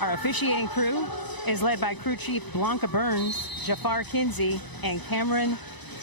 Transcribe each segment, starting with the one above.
Our officiating crew is led by crew chief Blanca Burns, Jafar Kinsey, and Cameron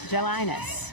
Jelinas.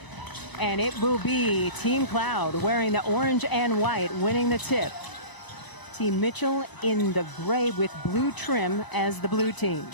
And it will be Team Cloud wearing the orange and white winning the tip. Team Mitchell in the gray with blue trim as the blue team.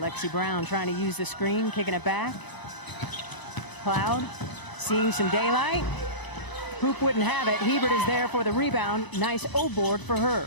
Lexi Brown trying to use the screen, kicking it back. Cloud seeing some daylight. Hoop wouldn't have it. Hebert is there for the rebound. Nice O-board for her.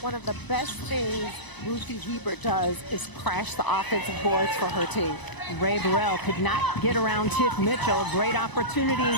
One of the best things Ruthie Hebert does is crash the offensive boards for her team. Ray Burrell could not get around Tiff Mitchell. Great opportunity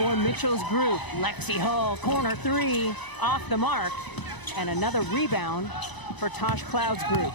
for Mitchell's group. Lexi Hull, corner three, off the mark. And another rebound for Tosh Cloud's group.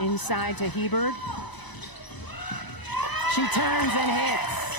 Inside to Hebert. She turns and hits.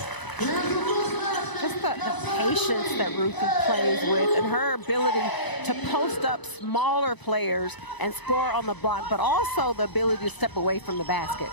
Just the patience that Ruthie plays with and her ability to post up smaller players and score on the block, but also the ability to step away from the basket.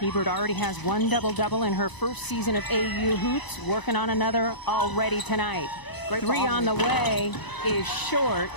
Hebert already has one double-double in her first season of AU hoops, working on another already tonight. Great Three on the way is short.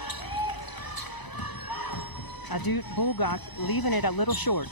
Adut Bulgak leaving it a little short.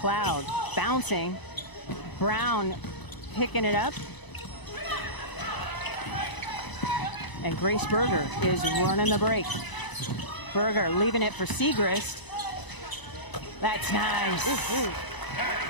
Cloud bouncing. Brown picking it up. And Grace Berger is running the break. Berger leaving it for Siegrist. That's nice.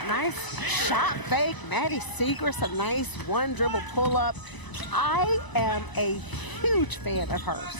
Nice shot fake. Maddie Siegrist, a nice one dribble pull up. I am a huge fan of hers.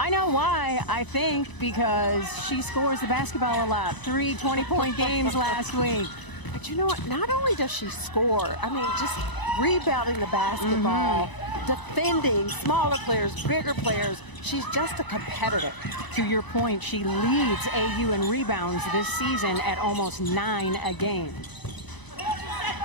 I know why. I think because she scores the basketball a lot. 3 20-point games last week. But you know what? Not only does she score, I mean, just rebounding the basketball, defending smaller players, bigger players. She's just a competitor. To your point, she leads AU in rebounds this season at almost 9 a game.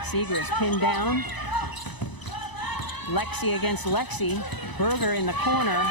Seegers pinned down. Lexi against Lexi. Berger in the corner.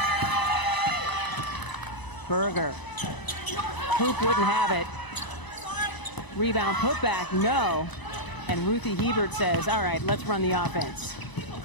Berger. Hoop wouldn't have it. Rebound putback, no. And Ruthie Hebert says, all right, let's run the offense.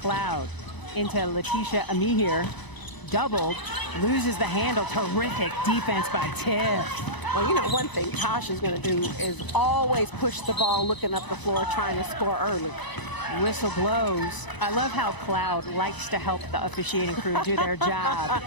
Cloud into Letitia Amihir. Doubled, loses the handle. Terrific defense by Tiff. Well, you know, one thing Tosh is going to do is always push the ball, looking up the floor, trying to score early. Whistle blows. I love how Cloud likes to help the officiating crew do their job.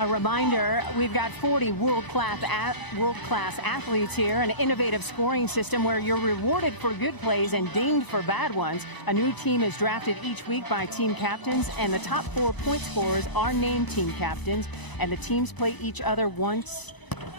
A reminder, we've got 40 world-class athletes here, an innovative scoring system where you're rewarded for good plays and dinged for bad ones. A new team is drafted each week by team captains, and the top 4 point scorers are named team captains, and the teams play each other once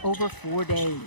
over 4 days.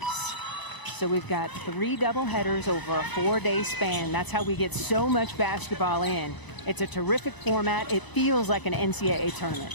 So we've got 3 doubleheaders over a 4-day span. That's how we get so much basketball in. It's a terrific format. It feels like an NCAA tournament.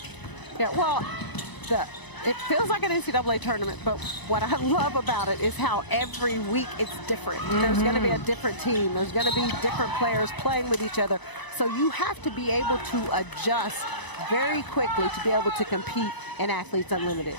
Yeah, well, it feels like an NCAA tournament, but what I love about it is how every week it's different. There's going to be a different team. There's going to be different players playing with each other. So you have to be able to adjust very quickly to be able to compete in Athletes Unlimited.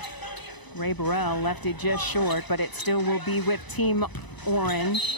Ray Burrell left it just short, but it still will be with Team Orange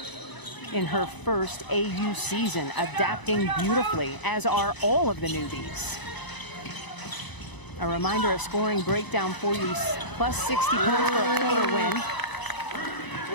in her first AU season, adapting beautifully, as are all of the newbies. A reminder, of scoring breakdown for you, plus 60 points for a quarter win.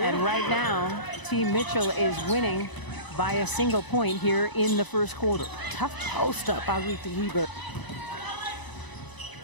And right now, Team Mitchell is winning by a single point here in the first quarter. Tough post up by Ruthie Hebert.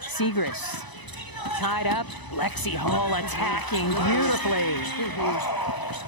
Siegrist tied up. Lexi Hull attacking beautifully.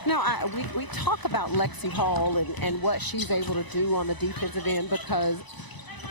No, we talk about Lexi Hull and what she's able to do on the defensive end, because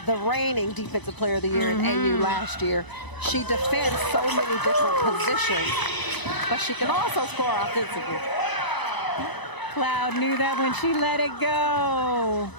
the reigning Defensive Player of the Year in AU last year, she defends so many different positions, but she can also score offensively. Cloud knew that when she let it go.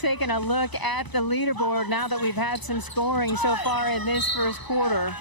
Taking a look at the leaderboard now that we've had some scoring so far in this first quarter.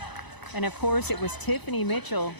And of course, it was Tiffany Mitchell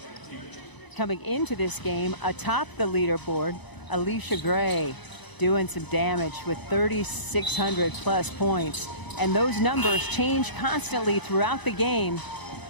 coming into this game atop the leaderboard. Alicia Gray doing some damage with 3,600 plus points. And those numbers change constantly throughout the game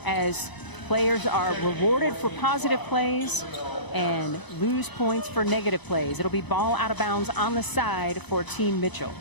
as players are rewarded for positive plays and lose points for negative plays. It'll be ball out of bounds on the side for Team Mitchell.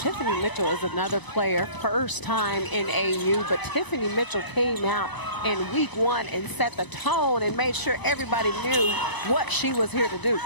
Tiffany Mitchell is another player, first time in AU, but Tiffany Mitchell came out in week 1 and set the tone and made sure everybody knew what she was here to do.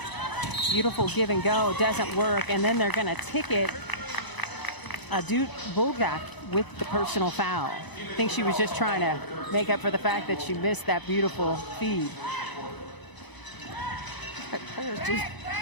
Beautiful give and go, doesn't work, and then they're going to ticket Adut Bulgak with the personal foul. I think she was just trying to make up for the fact that she missed that beautiful feed.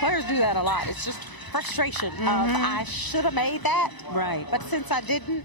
Players do that a lot. It's just frustration of I should have made that. Right. But since I didn't,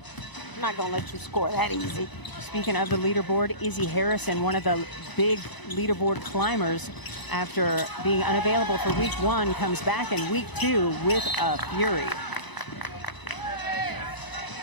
I'm not going to let you score that easy. Speaking of the leaderboard, Izzy Harrison, one of the big leaderboard climbers after being unavailable for week 1, comes back in week 2 with a fury.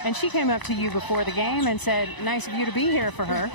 And she came up to you before the game and said, nice of you to be here for her.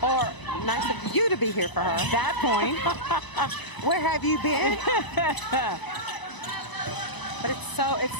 Or nice of you to be here for her. That point. Where have you been? But it's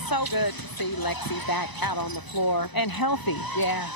so good to see Lexi back out on the floor. And healthy. Yeah.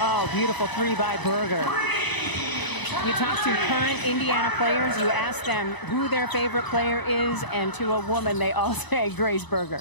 Oh, beautiful 3 by Berger. You talk to current Indiana players, you ask them who their favorite player is, and to a woman, they all say Grace Berger.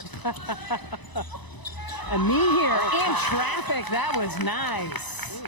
And me here in traffic, that was nice.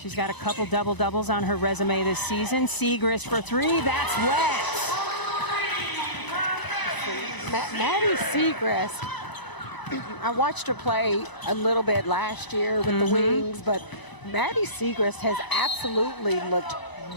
She's got a couple double-doubles on her resume this season. Siegrist for 3, that's wet. Maddie Siegrist, I watched her play a little bit last year with the Wings, but Maddie Siegrist has absolutely looked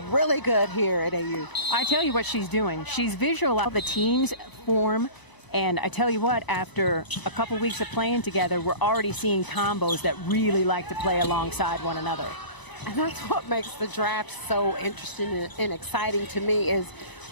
really good here at AU. I tell you what she's doing. She's visualizing the team's form, and I tell you what, after a couple weeks of playing together, we're already seeing combos that really like to play alongside one another. And that's what makes the draft so interesting and exciting to me is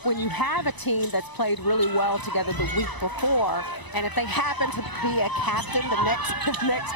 when you have a team that's played really well together the week before, and if they happen to be a captain the next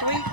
week,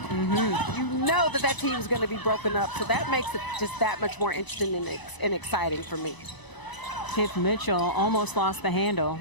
you know that team is going to be broken up. So that makes it just that much more interesting and exciting for me. Tiff Mitchell almost lost the handle.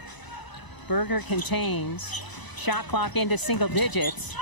Berger contains. Shot clock into single digits.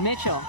Mitchell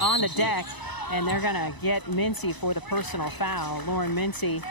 on the deck, and they're going to get Mincy for the personal foul. Lauren Mincy,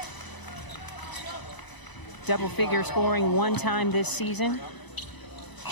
double-figure scoring 1 time this season.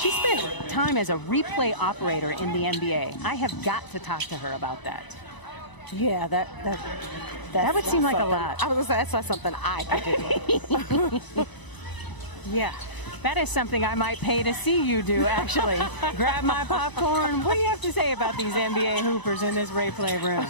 She spent time as a replay operator in the NBA. I have got to talk to her about that. Yeah, that would seem like a lot. I was going to say, that's not something I could do. Yeah, that is something I might pay to see you do, actually. Grab my popcorn. What do you have to say about these NBA hoopers in this replay room?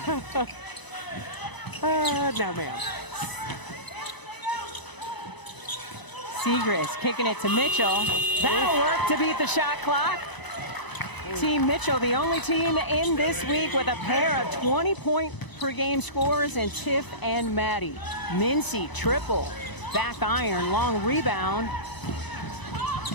No, ma'am. Siegrist kicking it to Mitchell. That'll work to beat the shot clock. Team Mitchell, the only team in this week with a pair of 20-point-per-game scorers in Tiff and Maddie. Mincy, triple. Back iron, long rebound.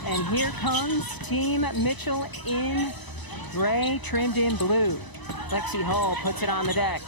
And here comes Team Mitchell in gray, trimmed in blue. Lexi Hull puts it on the deck.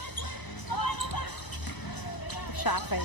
Shot fake.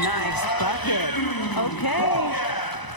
Nice bucket. Okay.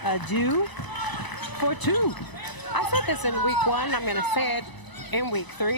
Adut for 2. I said this in week 1. I'm going to say it in week 3.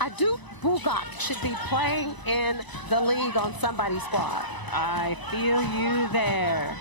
Adut Bulgak should be playing in the league on somebody's squad. I feel you there.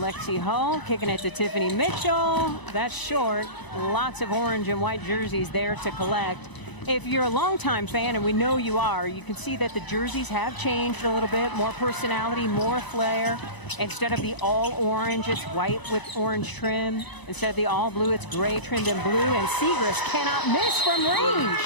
Lexi Hull kicking it to Tiffany Mitchell. That's short. Lots of orange and white jerseys there to collect. If you're a longtime fan, and we know you are, you can see that the jerseys have changed a little bit. More personality, more flair. Instead of the all orange, it's white with orange trim. Instead of the all blue, it's gray trimmed in blue. And Siegrist cannot miss from range.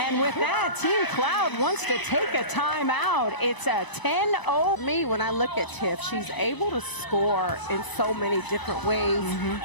And with that, Team Cloud wants to take a timeout. It's a 10-0. Me, when I look at Tiff, she's able to score in so many different ways.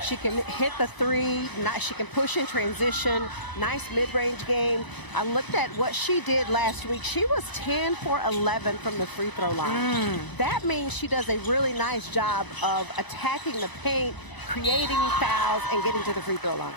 She can hit the 3. She can push in transition. Nice mid-range game. I looked at what she did last week. She was 10 for 11 from the free throw line. That means she does a really nice job of attacking the paint, creating fouls, and getting to the free throw line.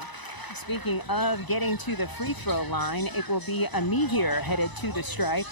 Speaking of getting to the free throw line, it will be Amihir headed to the stripe.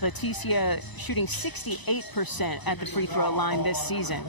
Leticia shooting 68% at the free throw line this season.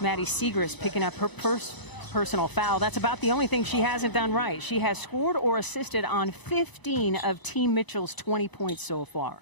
Maddie Siegrist picking up her first personal foul. That's about the only thing she hasn't done right. She has scored or assisted on 15 of Team Mitchell's 20 points so far.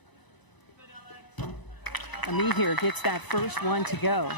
Amihere gets that first one to go.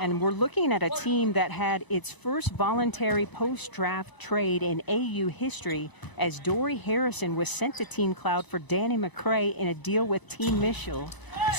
And we're looking at a team that had its first voluntary post-draft trade in AU history as Dory Harrison was sent to Team Cloud for Danny McCray in a deal with Team Mitchell.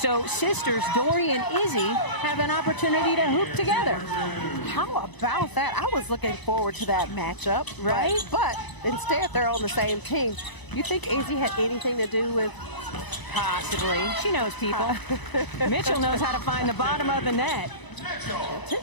So sisters Dory and Izzy have an opportunity to hoop together. How about that? I was looking forward to that matchup, right? But instead they're on the same team. You think Izzy had anything to do with? Possibly. She knows people. Mitchell knows how to find the bottom of the net.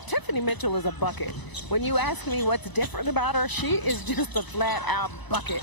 Tiffany Mitchell is a bucket. When you ask me what's different about her, she is just a flat-out bucket.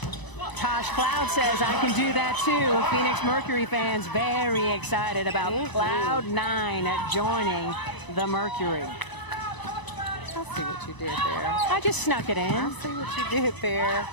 Tosh Cloud says I can do that too. Phoenix Mercury fans very excited about Cloud9 joining the Mercury. I see what you did there. I just snuck it in. I see what you did there.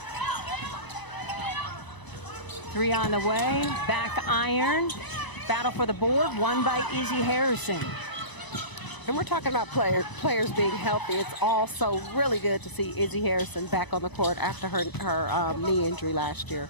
3 on the way. Back iron. Battle for the board. Won by Izzy Harrison. And we're talking about players being healthy. It's also really good to see Izzy Harrison back on the court after her knee injury last year.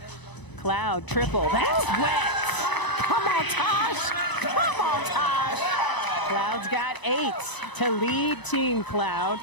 Cloud triple. That's wet. Come on, Tosh. Come on, Tosh. Cloud's got 8 to lead Team Cloud.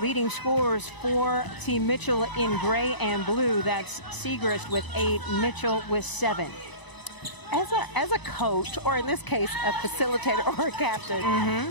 Leading scorers for Team Mitchell in gray and blue. That's Siegrist with 8, Mitchell with 7. As a coach, or in this case, a facilitator or a captain,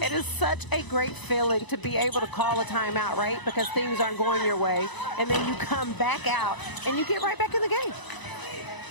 it is such a great feeling to be able to call a timeout, right? Because things aren't going your way, and then you come back out and you get right back in the game.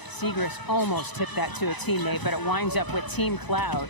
Siegrist almost tipped that to a teammate, but it winds up with Team Cloud.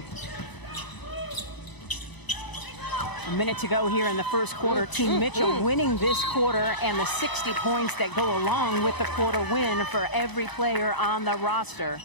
A minute to go here in the first quarter. Team Mitchell winning this quarter and the 60 points that go along with the quarter win for every player on the roster.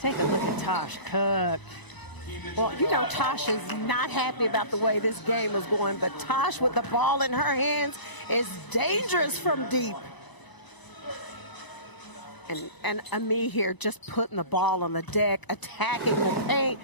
Take a look at Tosh cook. Well, you know Tosh is not happy about the way this game is going, but Tosh with the ball in her hands is dangerous from deep. And Ami here just putting the ball on the deck, attacking the paint.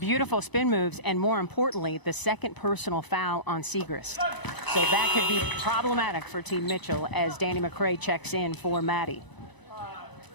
Beautiful spin moves, and more importantly, the second personal foul on Siegrist. So that could be problematic for Team Mitchell as Danny McCray checks in for Maddie.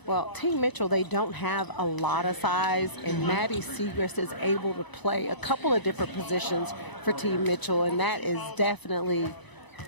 Well, Team Mitchell, they don't have a lot of size, and Maddie Siegrist is able to play a couple of different positions for Team Mitchell, and that is definitely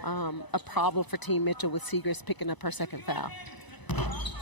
a problem for Team Mitchell with Siegrist picking up her second foul.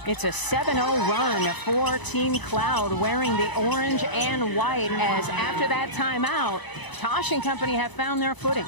It's a 7-0 run for Team Cloud wearing the orange and white as after that timeout, Tosh and company have found their footing.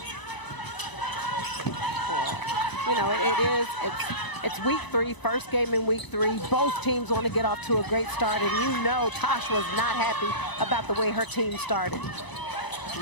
You know, it's week 3, first game in week 3. Both teams want to get off to a great start, and you know Tosh was not happy about the way her team started.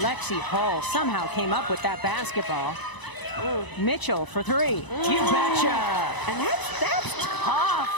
Lexi Hall somehow came up with that basketball. Mitchell for 3. You betcha. And that's tough.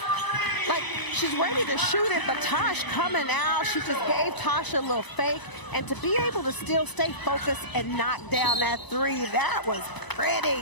Like, she's ready to shoot it, but Tosh coming out. She just gave Tosh a little fake. And to be able to still stay focused and knock down that 3, that was pretty.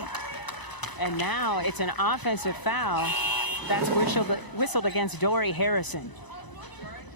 And now it's an offensive foul that's whistled against Dory Harrison.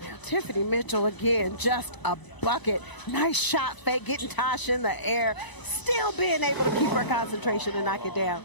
Now, Tiffany Mitchell again, just a bucket. Nice shot fake, getting Tosh in the air. Still being able to keep her concentration and knock it down.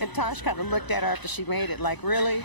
And Tosh kind of looked at her after she made it, like, really?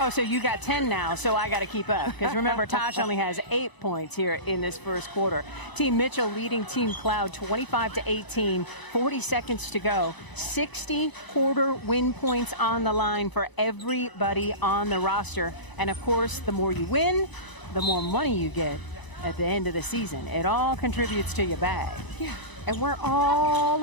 Oh, so you got 10 now, so I got to keep up. Because remember, Tosh only has 8 points here in this first quarter. Team Mitchell leading Team Cloud 25-18, 40 seconds to go. 60 quarter win points on the line for everybody on the roster. And of course, the more you win, the more money you get at the end of the season. It all contributes to your bag. Yeah. And we're all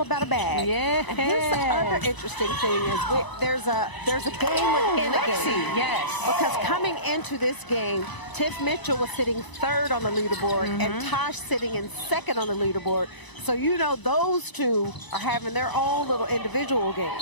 about a bag. Yeah. And here's the other interesting thing is there's a game within a game. Yes. Because coming into this game, Tiff Mitchell was sitting 3rd on the leaderboard and Tosh sitting in 2nd on the leaderboard. So you know those two are having their own little individual game.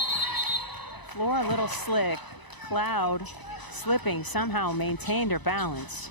Floor a little slick. Cloud slipping somehow maintained her balance.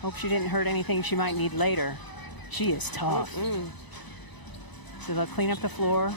Hope she didn't hurt anything she might need later. She is tough. So they'll clean up the floor.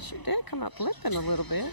She did come up limping a little bit.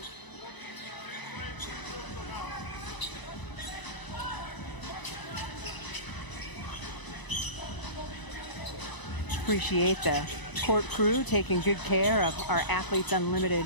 Appreciate the court crew taking good care of our Athletes Unlimited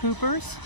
hoopers.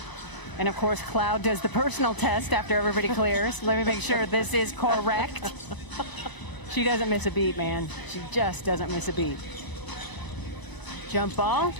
And of course, Cloud does the personal test after everybody clears. Let me make sure this is correct. She doesn't miss a beat, man. She just doesn't miss a beat. Jump ball.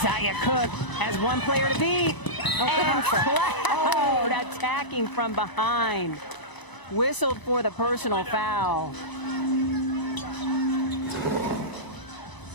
Zaya Cook has one player to beat. And Cloud attacking from behind. Whistled for the personal foul.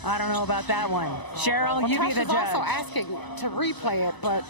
I don't know about that one. Cheryl, you be the judge. Tosh is also asking to replay it, but...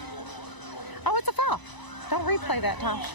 Oh, it's a foul. Don't replay that, Tosh.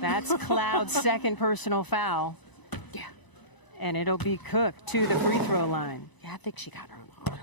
That's Cloud's second personal foul. Yeah. And it'll be Cook to the free throw line. Yeah, I think she got her on the arm.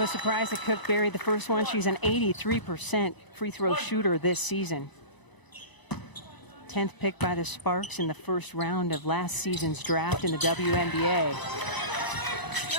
No surprise that Cook buried the first one. She's an 83% free throw shooter this season. 10th pick by the Sparks in the first round of last season's draft in the WNBA.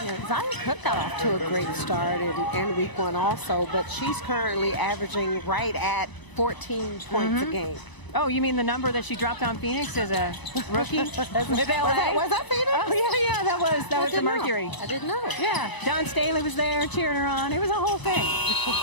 Yeah, Zaya Cook got off to a great start in week one also, but she's currently averaging right at 14 points a game. Oh, you mean the number that she dropped on Phoenix as a rookie? Was that Phoenix? Oh, yeah, that was the Mercury. I didn't know. Yeah, Don Staley was there cheering her on. It was a whole thing.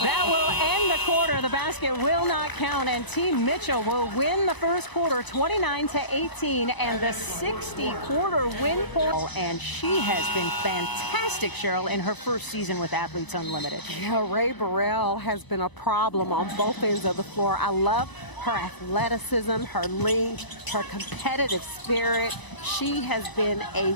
That will end the quarter. The basket will not count, and Team Mitchell will win the first quarter 29-18, and the 60-quarter win total. And she has been fantastic, Cheryl, in her first season with Athletes Unlimited. Yeah, Ray Burrell has been a problem on both ends of the floor. I love her athleticism, her length, her competitive spirit. She has been a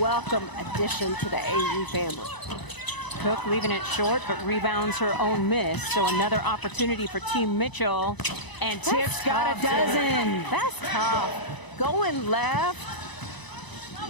welcome addition to the AU family. Cook leaving it short, but rebounds her own miss. So another opportunity for Team Mitchell. And Tiff's got a dozen. That's tough. Going left.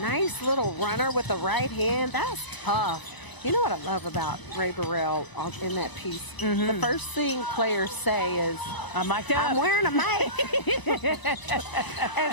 Nice little runner with the right hand. That's tough. You know what I love about Ray Burrell in that piece? The first thing players say is, I'm mic'd up. I'm wearing a mic.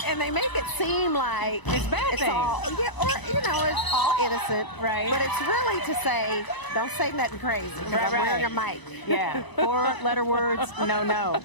and they make it seem like it's bad it's all, it's all innocent. Right. But it's really to say, don't say nothing crazy because I'm wearing a mic. Yeah. 4-letter words, no.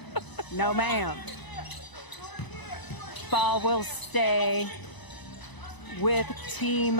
No, ma'am. Ball will stay with Team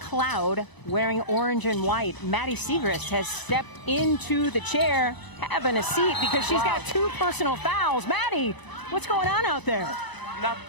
Cloud wearing orange and white. Maddie Siegrist has stepped into the chair, having a seat because she's got 2 personal fouls. Maddie, what's going on out there?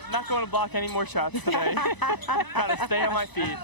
Not going to block any more shots tonight. Gotta stay on my feet.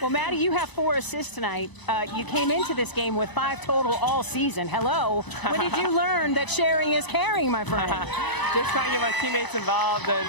Well, Maddie, you have 4 assists tonight. You came into this game with 5 total all season. Hello. When did you learn that sharing is caring, my friend? Just trying to get my teammates involved, and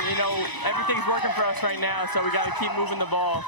everything's working for us right now, so we got to keep moving the ball.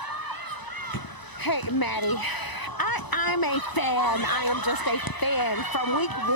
Hey, Maddie, I'm a fan. I am just a fan from week 1.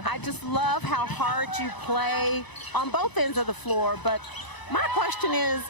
I just love how hard you play on both ends of the floor. But my question is,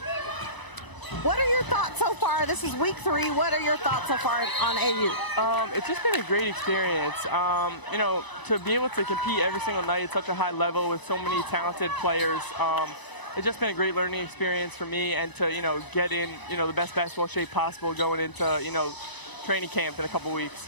what are your thoughts so far? This is week 3. What are your thoughts so far on AU? It's just been a great experience. To be able to compete every single night at such a high level with so many talented players. It's just been a great learning experience for me, and to get in the best basketball shape possible going into training camp in a couple weeks.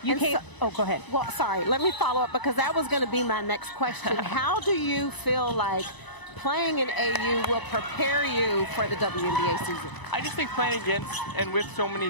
Go ahead. Well, sorry, let me follow up because that was going to be my next question. How do you feel like playing in AU will prepare you for the WNBA season? I just think playing against and with so many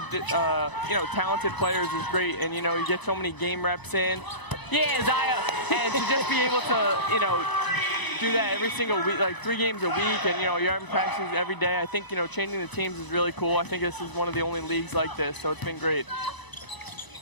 talented players is great, and you get so many game reps in. Yeah, Zaya, and to just be able to do that every single week, like 3 games a week, and you're having practices every day. I think changing the teams is really cool. I think this is one of the only leagues like this, so it's been great.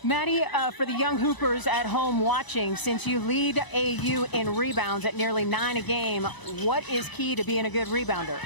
Maddie, for the young hoopers at home watching, since you lead AU in rebounds at nearly 9 a game, what is key to being a good rebounder?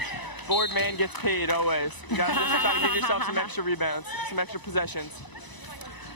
Board man gets paid always. You gotta just try to give yourself some extra rebounds, some extra possessions.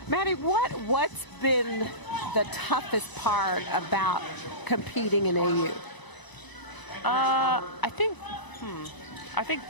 Maddie, what's been the toughest part about competing in AU? I think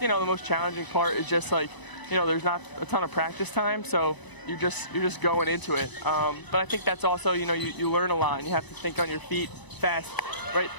the most challenging part is just there's not a ton of practice time, so you're just going into it. But I think that's also you learn a lot, and you have to think on your feet fast, right?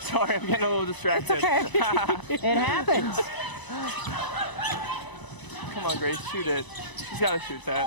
Sorry, I'm getting a little distracted. It's okay. It happens. Come on, Grace, shoot it. She's gotta shoot that.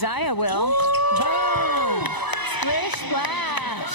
Zaya will. Boom! Splish splash.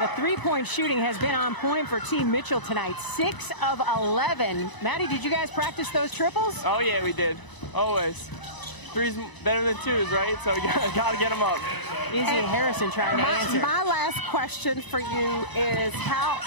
The three-point shooting has been on point for Team Mitchell tonight. 6 of 11. Maddie, did you guys practice those triples? Oh, yeah, we did. Always. Three's better than twos, right? So you got to get them up. Izzy and Harrison trying to answer. My last question for you is how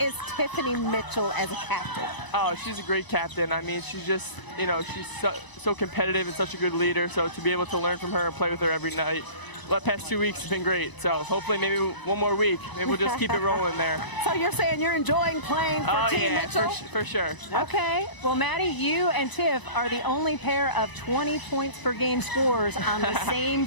is Tiffany Mitchell as a captain? Oh, she's a great captain. I mean, she's just, she's so competitive and such a good leader. So to be able to learn from her and play with her every night, the past 2 weeks has been great. So hopefully maybe one more week. Maybe we'll just keep it rolling there. So you're saying you're enjoying playing for Team Mitchell? For sure. Okay. Well, Maddie, you and Tiff are the only pair of 20 points per game scorers on the same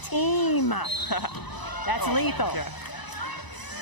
team. That's lethal. Yeah.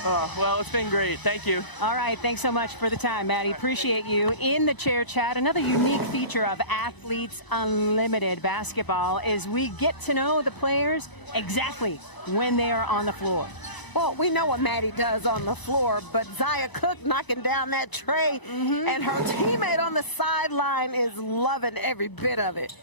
Oh, well, it's been great. Thank you. All right. Thanks so much for the time, Maddie. Appreciate you. In the chair chat, another unique feature of Athletes Unlimited basketball is we get to know the players exactly when they are on the floor. Well, we know what Maddie does on the floor, but Zia Cook knocking down that tray, and her teammate on the sideline is loving every bit of it.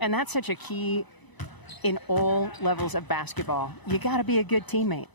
And that's such a key in all levels of basketball. You got to be a good teammate.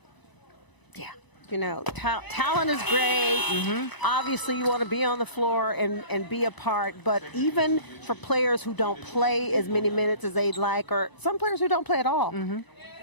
Yeah. Talent is great. Obviously, you want to be on the floor and be a part, but even for players who don't play as many minutes as they'd like, or some players who don't play at all,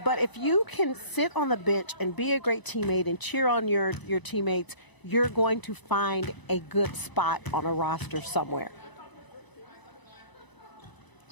but if you can sit on the bench and be a great teammate and cheer on your teammates, you're going to find a good spot on a roster somewhere.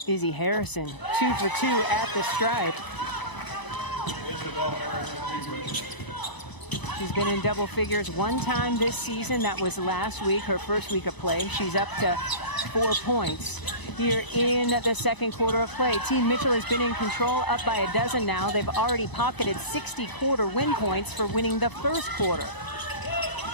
Izzy Harrison, 2 for 2 at the stripe. She's been in double figures one time this season. That was last week, her first week of play. She's up to 4 points here in the second quarter of play. Team Mitchell has been in control, up by a dozen now. They've already pocketed 60 quarter win points for winning the first quarter.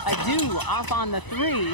Adu off on the three,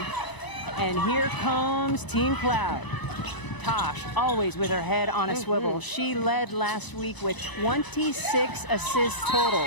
and here comes Team Cloud. Tosh, always with her head on a swivel. She led last week with 26 assists total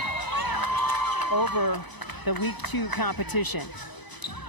over the week 2 competition.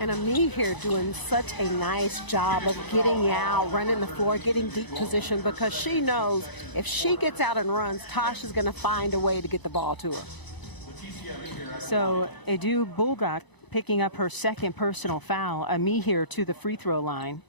And Ami here doing such a nice job of getting out, running the floor, getting deep position, because she knows if she gets out and runs, Tosh is going to find a way to get the ball to her. So Edu Bulgak picking up her second personal foul. Ami here to the free throw line.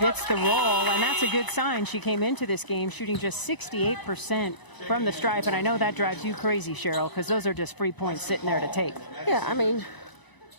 Gets the roll, and that's a good sign. She came into this game shooting just 68% from the stripe, and I know that drives you crazy, Cheryl, because those are just free points sitting there to take. Yeah, I mean,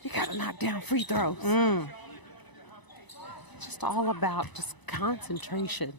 you got to knock down free throws. It's just all about just concentration.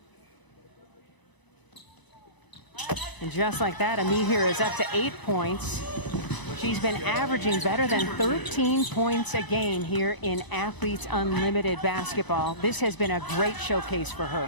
And just like that, Ami here is up to 8 points. She's been averaging better than 13 points a game here in Athletes Unlimited basketball. This has been a great showcase for her.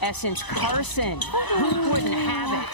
Essence Carson, who wouldn't have it?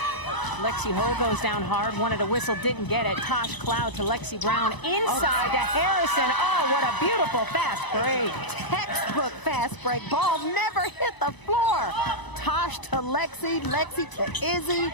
Lexi Ho goes down hard, wanted a whistle, didn't get it. Tosh Cloud to Lexi Brown, inside to Harrison. Oh, what a beautiful fast break. Textbook fast break. Ball never hit the floor. Tosh to Lexi, Lexi to Izzy,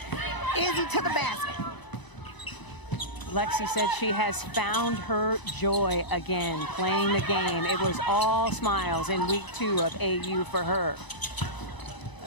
Izzy to the basket. Lexi said she has found her joy again playing the game. It was all smiles in week 2 of AU for her.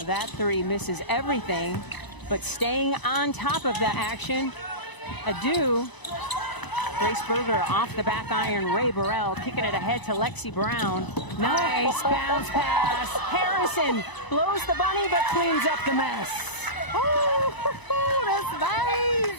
That three misses everything, but staying on top of the action, Adu, Grace Berger off the back iron, Ray Burrell kicking it ahead to Lexi Brown. Nice bounce pass. Harrison blows the bunny but cleans up the mess. Oh, that's nice.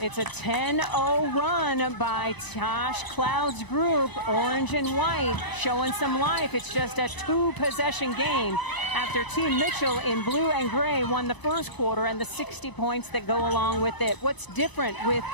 It's a 10-0 run by Tosh Cloud's group. Orange and white showing some life. It's just a 2-possession game after Team Mitchell in blue and gray won the first quarter and the 60 points that go along with it. What's different with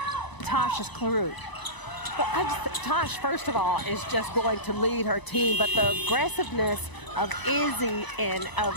Tosh's crew? Well, Tosh, first of all, is just going to lead her team, but the aggressiveness of Izzy and of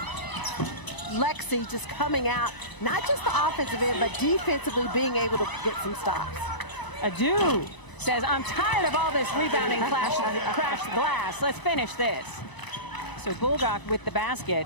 Lexi just coming out, not just the offensive end, but defensively being able to get some stops. Adu says, I'm tired of all this rebounding, crash glass. Let's finish this. So Bulldog with the basket.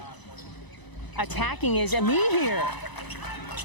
Attacking is Ami here.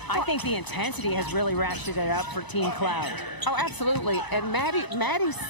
I think the intensity has really ratcheted it up for Team Cloud. Oh, absolutely. And Maddie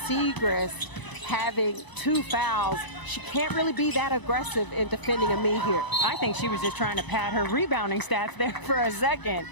Segrist having 2 fouls, she can't really be that aggressive in defending Amie here. I think she was just trying to pad her rebounding stats there for a second.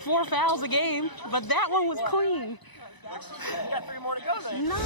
4 fouls a game, but that one was clean. You got 3 more to go then. No.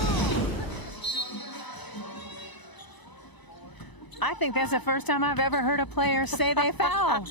I think that's the first time I've ever heard a player say they foul.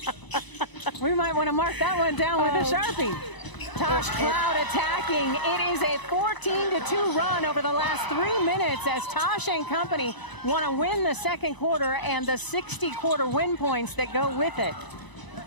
We might want to mark that one down with a Sharpie. Tosh Cloud attacking. It is a 14-2 run over the last 3 minutes as Tosh and company want to win the second quarter and the 60-quarter win points that go with it.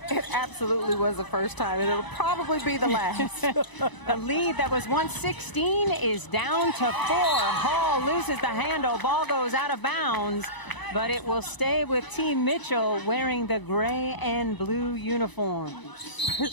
It absolutely was the first time, and it'll probably be the last. The lead that was 116 is down to 4. Hall loses the handle. Ball goes out of bounds, but it will stay with Team Mitchell wearing the gray and blue uniforms.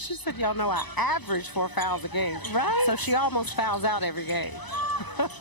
She said, y'all know I average 4 fouls a game. Right. So she almost fouls out every game.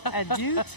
Adut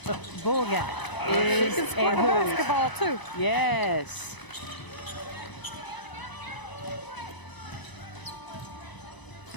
Bulgat is She can a score host. basketball, too. Yes.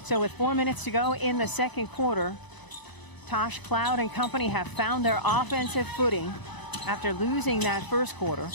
So with 4 minutes to go in the second quarter, Tosh Cloud and company have found their offensive footing after losing that first quarter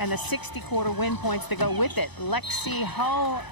and the 60-quarter win points to go with it. Lexi Hull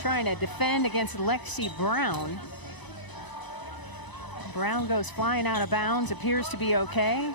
trying to defend against Lexi Brown. Brown goes flying out of bounds, appears to be okay.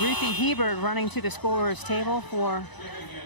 Ruthie Hebert running to the scorer's table for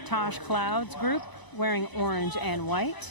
Tosh Cloud's group, wearing orange and white.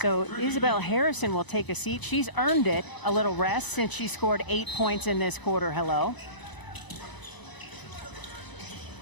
So Isabel Harrison will take a seat. She's earned it a little rest since she scored 8 points in this quarter. Hello.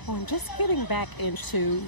Well, I'm just getting back into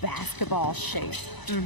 basketball shape,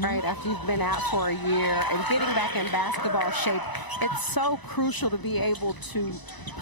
right? After you've been out for a year and getting back in basketball shape, it's so crucial to be able to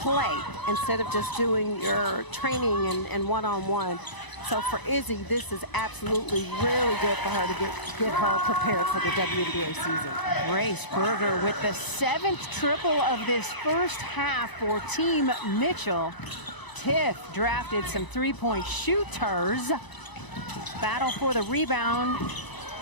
play instead of just doing your training and one-on-one. So for Izzy, this is absolutely really good for her to get her prepared for the WNBA season. Grace Berger with the 7th triple of this first half for Team Mitchell. Tiff drafted some three-point shooters. Battle for the rebound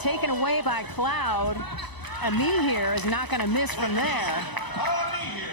taken away by Cloud. Amie here is not going to miss from there.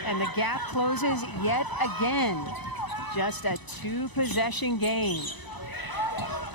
And the gap closes yet again. Just a 2-possession game.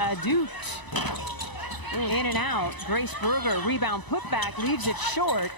Adut in and out. Grace Berger, rebound putback, leaves it short.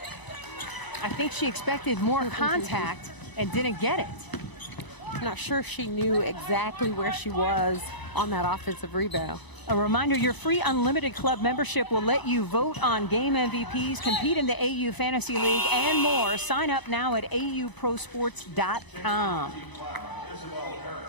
I think she expected more contact and didn't get it. I'm not sure she knew exactly where she was on that offensive rebound. A reminder, your free Unlimited Club membership will let you vote on game MVPs, compete in the AU Fantasy League, and more. Sign up now at auprosports.com.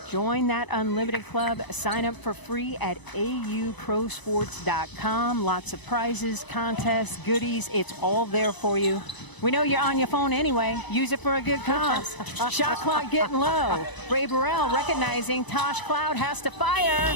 Join that Unlimited Club. Sign up for free at auprosports.com. Lots of prizes, contests, goodies. It's all there for you. We know you're on your phone anyway. Use it for a good cause. Shot clock getting low. Ray Burrell recognizing Tosh Cloud has to fire.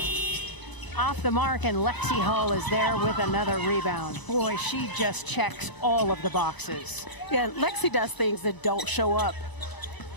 Off the mark, and Lexi Hull is there with another rebound. Boy, she just checks all of the boxes. Yeah, Lexi does things that don't show up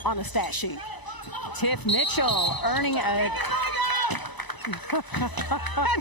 on the stat sheet. Tiff Mitchell earning a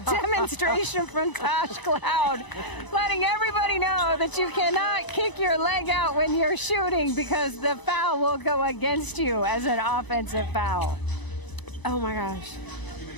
demonstration from Tosh Cloud, letting everybody know that you cannot kick your leg out when you're shooting because the foul will go against you as an offensive foul. Oh my gosh,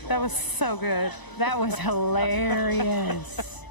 that was so good. That was hilarious.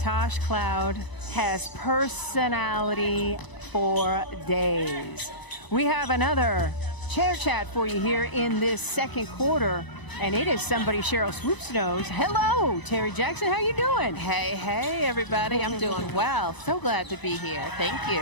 Tosh Cloud has personality for days. We have another chair chat for you here in this second quarter, and it is somebody Cheryl Swoops knows. Hello, Terry Jackson. How you doing? Hey, everybody. I'm doing well. So glad to be here. Thank you.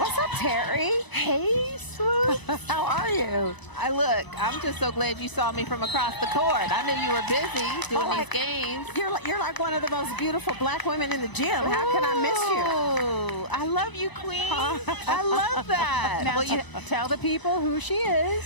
What's up, Terry? Hey, Swoops. How are you? I'm just so glad you saw me from across the court. I knew you were busy doing these games. You're like one of the most beautiful black women in the gym. How can I miss you? Ooh, I love you, Queen. I love that. Now, Well, tell the people who she is.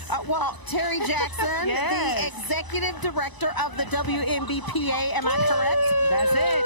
Terry Jackson, Yes. the executive director of the WNBPA. Am I correct? That's it.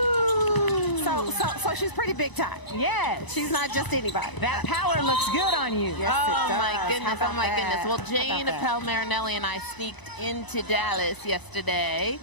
So she's pretty big time. Yes. She's not just anybody. That power looks good on you. Yes, Oh it does. my goodness, How oh my about goodness. that? Well, How Jane about that? Appel Marinelli and I sneaked into Dallas yesterday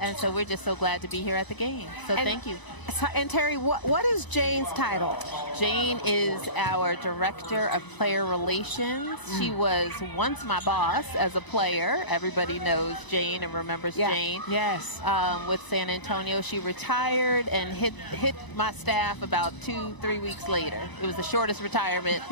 And so we're just so glad to be here at the game. So thank you. So, and Terry, what is Jane's title? Jane is our Director of Player Relations. She was once my boss as a player. Everybody knows Jane and remembers Jane. Yes. With San Antonio, she retired and hit my staff about 2-3 weeks later. It was the shortest retirement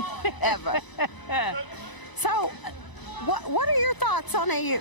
ever. So, what are your thoughts on AU?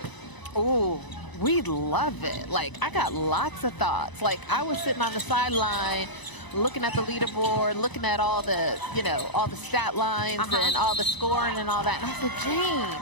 Ooh, we love it. Like, I got lots of thoughts. Like, I was sitting on the sideline looking at the leaderboard, looking at all the, all the stat lines and all the scoring and all that. And I said, Jane,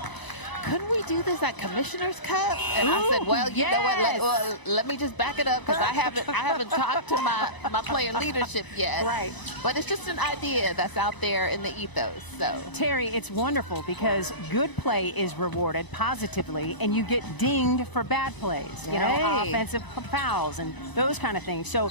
couldn't we do this at Commissioner's Cup? And I said, well, you know what, let me just back it up because I haven't talked to my player leadership yet. Right. But it's just an idea that's out there in the ethos. So Terry, it's wonderful because good play is rewarded positively and you get dinged for bad plays, offensive fouls and those kind of things. So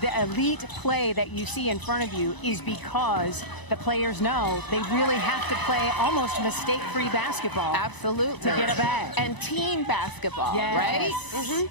the elite play that you see in front of you is because the players know they really have to play almost mistake-free basketball. Absolutely. To get a bag. And team basketball, yes. right?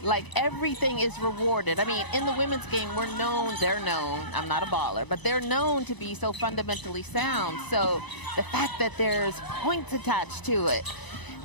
Like everything is rewarded. I mean, in the women's game, they're known, I'm not a baller, but they're known to be so fundamentally sound. So the fact that there's points attached to it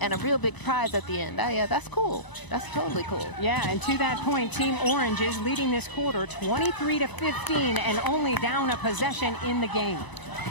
and a real big prize at the end, yeah, that's cool. That's totally cool. Yeah, and to that point, Team Orange is leading this quarter 23-15 and only down a possession in the game.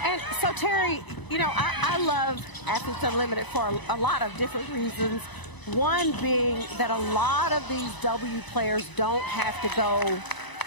And so, Terry, I love Athletes Unlimited for a lot of different reasons. One being that a lot of these W players don't have to go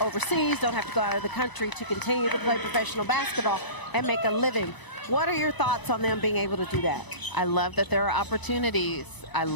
overseas, don't have to go out of the country to continue to play professional basketball and make a living. What are your thoughts on them being able to do that? I love that there are opportunities. I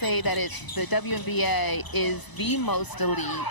say that the WNBA is the most elite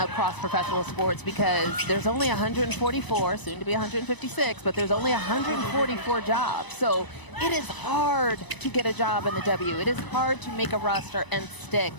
across professional sports because there's only 144, soon to be 156, but there's only 144 jobs. So it is hard to get a job in the W. It is hard to make a roster and stick.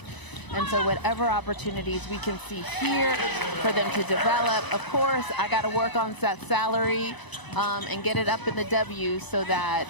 And so whatever opportunities we can see here for them to develop, of course, I got to work on that salary and get it up in the W so that,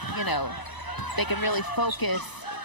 they can really focus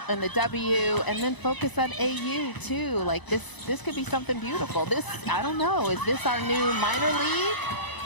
in the W and then focus on AU too. Like this could be something beautiful. I don't know, is this our new minor league?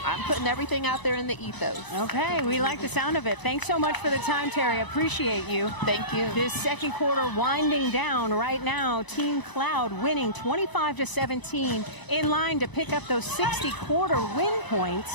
I'm putting everything out there in the ethos. Okay, we like the sound of it. Thanks so much for the time, Terry. Appreciate you. Thank you. This second quarter winding down right now. Team Cloud winning 25-17, in line to pick up those 60 quarter win points.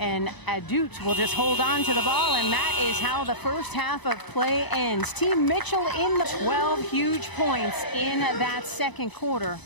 And Adut will just hold on to the ball, and that is how the first half of play ends. Team Mitchell in the 12 huge points in that second quarter,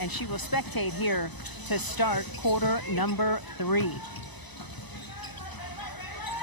and she will spectate here to start quarter number 3.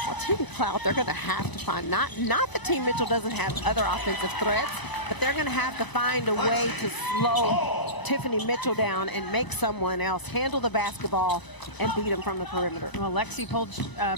Well, Team Cloud, they're going to have to find, not that Team Mitchell doesn't have other offensive threats, but they're going to have to find a way to slow Tiffany Mitchell down and make someone else handle the basketball and beat them from the perimeter. Well, Lexi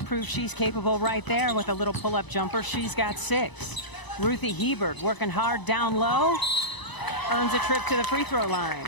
proved she's capable right there with a little pull-up jumper. She's got 6. Ruthie Hebert working hard down low, earns a trip to the free throw line.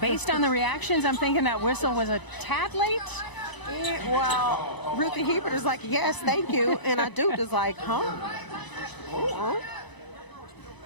Based on the reactions, I'm thinking that whistle was a tad late. Yeah, well, Ruthie Hebert is like, yes, thank you. And Adut is like, huh?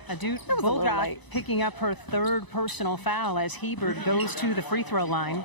Adut Bulldog picking up her 3rd personal foul as Hebert goes to the free throw line.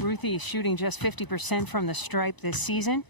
Ruthie shooting just 50% from the stripe this season.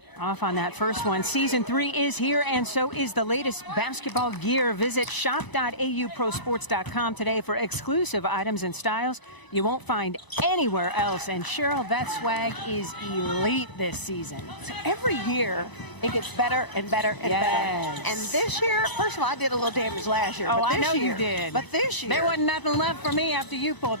Off on that first one. Season 3 is here, and so is the latest basketball gear. Visit shop.auprosports.com today for exclusive items and styles you won't find anywhere else. And Cheryl, that swag is elite this season. So every year, it gets better and better and better. And this year, first of all, I did a little damage last year. Oh, but I know year, you did. But this year, there wasn't nothing left for me after you pulled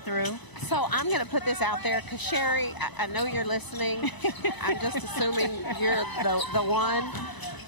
through. So I'm going to put this out there because, Sherry, I know you're listening. I'm just assuming you're the one.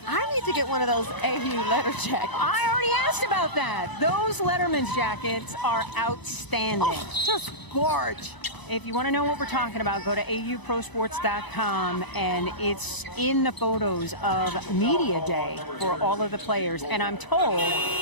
I need to get one of those AU letter jackets. I already asked about that. Those Letterman's jackets are outstanding. Oh, just gorge. If you want to know what we're talking about, go to auprosports.com, and it's in the photos of Media Day for all of the players. And I'm told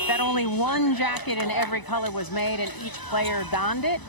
that only one jacket in every color was made, and each player donned it,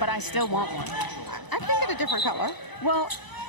but I still want one. I can get a different color. Well,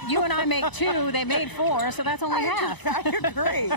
You and I make 2, they made 4, so that's only half. I agree.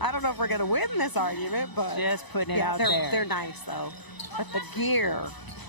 I don't know if we're going to win this argument, but Just putting it yeah, out there. they're nice though. But the gear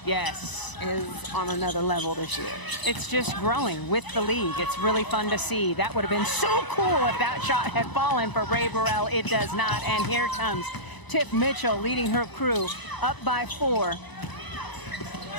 Yes. is on another level this year. It's just growing with the league. It's really fun to see. That would have been so cool if that shot had fallen for Ray Burrell. It does not. And here comes Tiff Mitchell leading her crew up by 4.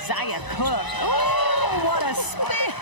Zaya Cook. Oh, what a spin.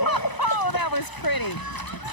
Oh, that was pretty.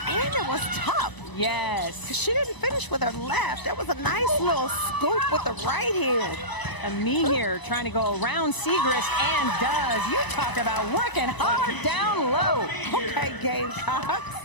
And it was tough. Yes. Because she didn't finish with her left. That was a nice little scoop with the right hand. And me here trying to go around Segrist and does. You talk about working hard down low. Okay, Gamecocks.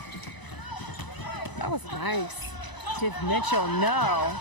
That was nice. Tiff Mitchell, no.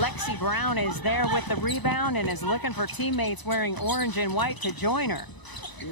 Lexi Brown is there with the rebound and is looking for teammates wearing orange and white to join her.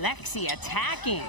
Lexi attacking.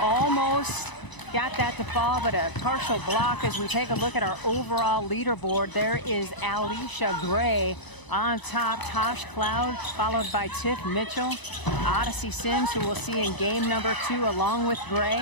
Almost got that to fall, but a partial block as we take a look at our overall leaderboard. There is Alicia Gray on top, Tosh Cloud, followed by Tiff Mitchell, Odyssey Sims, who we'll see in game number 2 along with Gray.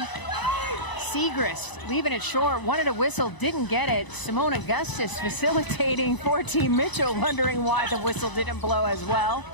Segrist leaving it short, wanted a whistle, didn't get it. Simone Augustus facilitating for Team Mitchell, wondering why the whistle didn't blow as well.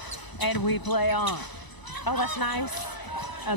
And we play on. Oh, that's nice.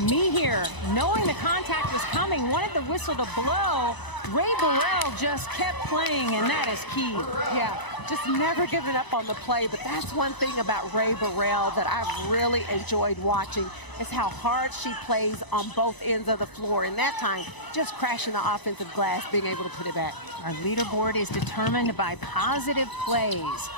Me here, knowing the contact was coming, wanted the whistle to blow. Ray Burrell just kept playing, and that is key. Yeah, just never giving up on the play. But that's one thing about Ray Burrell that I've really enjoyed watching is how hard she plays on both ends of the floor. And that time, just crashing the offensive glass, being able to put it back. Our leaderboard is determined by positive plays.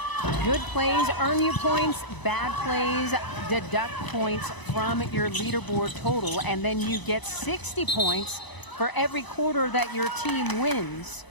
Good plays earn you points, bad plays deduct points from your leaderboard total, and then you get 60 points for every quarter that your team wins,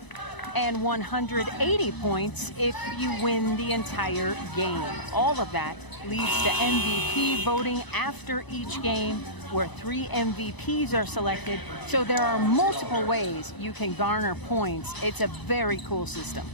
and 180 points if you win the entire game. All of that leads to MVP voting after each game, where 3 MVPs are selected. So there are multiple ways you can garner points. It's a very cool system.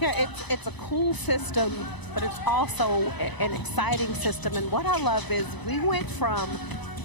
Yeah, it's a cool system, but it's also an exciting system. And what I love is we went from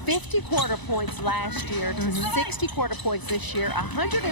50 quarter points last year to 60 quarter points this year, 150,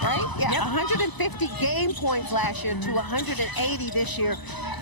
right? Yeah, Yep. 150 game points last year to 180 this year.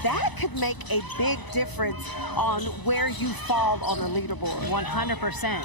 That could make a big difference on where you fall on the leaderboard. 100%.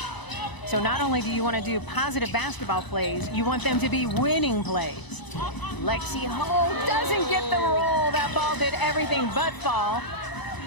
So not only do you want to do positive basketball plays, you want them to be winning plays. Lexi Ho doesn't get the roll. That ball did everything but fall.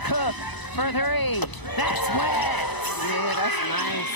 Cook for 3. That's wet. Yeah, that's nice.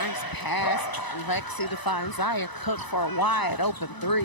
Nice pass. Lexi to find Zaya Cook for a wide open 3.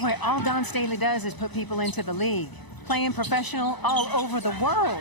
Boy, all Dawn Staley does is put people into the league, playing professional all over the world.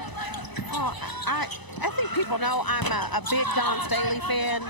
Oh, I think people know I'm a big Dawn Staley fan.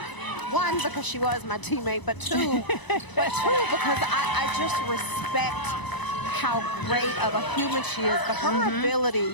1, because she was my teammate, but 2, because I just respect how great of a human she is. But her ability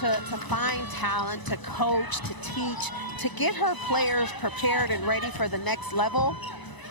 to find talent, to coach, to teach, to get her players prepared and ready for the next level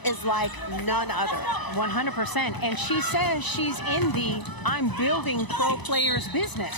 is like none other. 100%. And she says she's in the I'm building pro players business.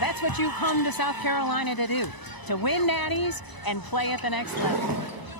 That's what you come to South Carolina to do, to win natties and play at the next level.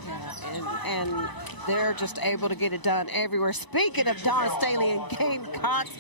Yeah, and they're just able to get it done everywhere. Speaking of Dawn Staley and Gamecocks,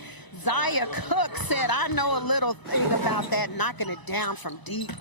Zaya Cook said, I know a little thing about that, knocking it down from deep.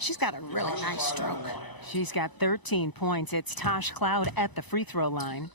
She's got a really nice stroke. She's got 13 points. It's Tosh Cloud at the free throw line.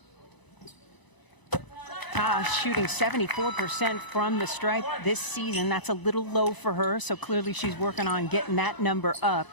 Tosh shooting 74% from the stripe this season. That's a little low for her, so clearly she's working on getting that number up.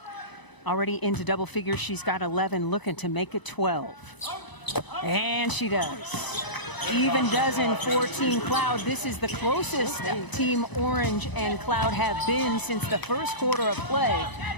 Already into double figures, she's got 11, looking to make it 12. And she does. Even dozen for Team Cloud. This is the closest Team Orange and Cloud have been since the first quarter of play.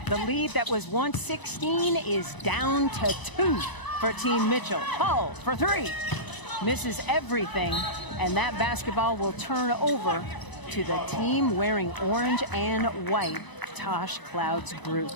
The lead that was once 16 is down to 2 for Team Mitchell. Hall for 3. Misses everything, and that basketball will turn over to the team wearing orange and white, Tosh Cloud's group.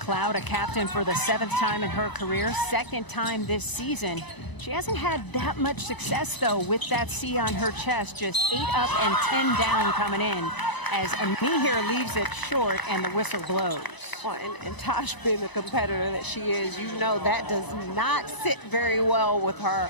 Cloud, a captain for the 7th time in her career, 2nd time this season. She hasn't had that much success, though, with that C on her chest, just 8 up and 10 down coming in. as Amihir leaves it short and the whistle blows. Well, and Tosh being the competitor that she is, you know that does not sit very well with her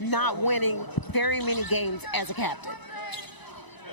not winning very many games as a captain.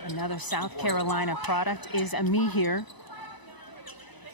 Another South Carolina product is Amihir.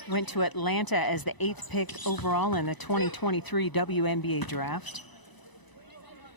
Went to Atlanta as the 8th pick overall in the 2023 WNBA draft.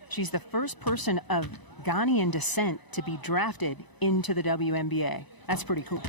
She's the first person of Ghanaian descent to be drafted into the WNBA. That's pretty cool.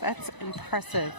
That's impressive.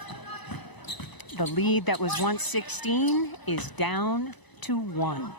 The lead that was once 16 is down to 1.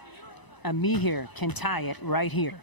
Amihir can tie it right here.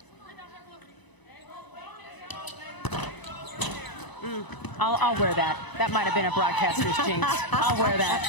I'll wear that. That might have been a broadcaster's jinx. I'll wear that.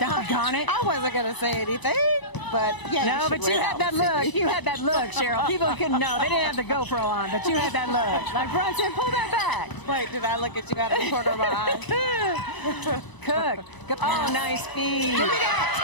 Doggone it. I wasn't going to say anything, but yeah. No, but you had that look. You had that look, Cheryl. People couldn't know. They didn't have the GoPro on, but you had that look. Like, Brunson, pull that back. Wait, did I look at you out of the corner of my eye? Cook. Oh, nice feed.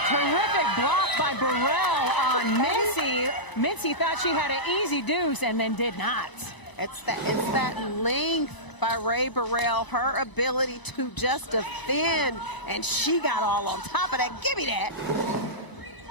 Terrific block by Burrell on Mitzi. Mitzi thought she had an easy deuce and then did not. It's that length by Ray Burrell, her ability to just defend, and she got all on top of that. Give me that.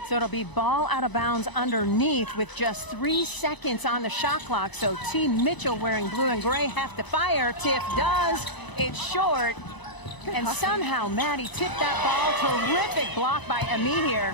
So it'll be ball out of bounds underneath with just 3 seconds on the shot clock. So Team Mitchell, wearing blue and gray, have to fire. Tiff does. It's short. And somehow Maddie tipped that ball. Terrific block by Amihir.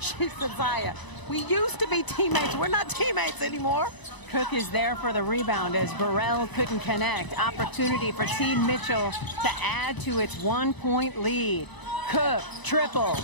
She said, Zaya, we used to be teammates. We're not teammates anymore. Cook is there for the rebound as Burrell couldn't connect. Opportunity for Team Mitchell to add to its 1-point lead. Cook, triple.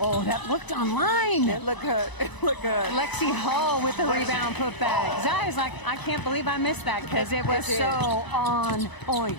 Oh, that looked online. It looked good. It looked good. Lexi Hall with the rebound putback. Zaya's like, I can't believe I missed that because it was so on point.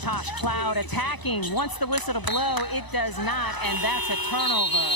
Tosh Cloud attacking. Wants the whistle to blow. It does not, and that's a turnover.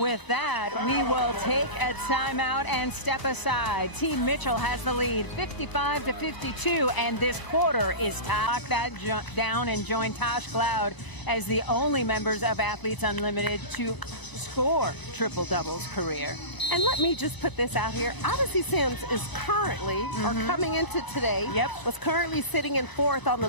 With that, we will take a timeout and step aside. Team Mitchell has the lead, 55-52, and this quarter is tied. Lock that down and join Tosh Cloud as the only members of Athletes Unlimited to score triple-doubles career. And let me just put this out here. Odyssey Sims is currently, or coming into today, was currently sitting in 4th on the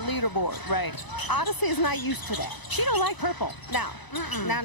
leaderboard. Right. Odyssey is not used to that. She don't like purple. No. No.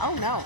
Oh, no.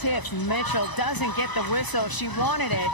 Tiff Mitchell doesn't get the whistle. She wanted it.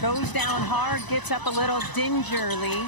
Goes down hard, gets up a little gingerly.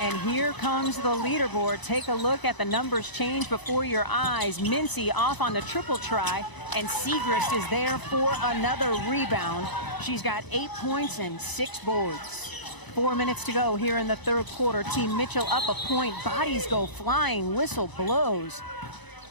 And here comes the leaderboard. Take a look at the numbers change before your eyes. Mincy off on the triple try, and Segrist is there for another rebound. She's got 8 points and 6 boards. 4 minutes to go here in the third quarter. Team Mitchell up a point. Bodies go flying. Whistle blows.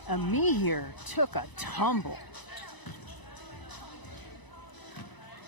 Amihir took a tumble.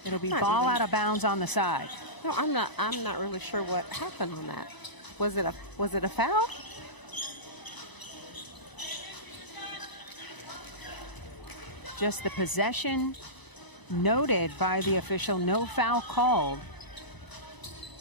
It'll be ball out of bounds on the side. No, I'm not really sure what happened on that. Was it a foul? Just the possession noted by the official, no foul called.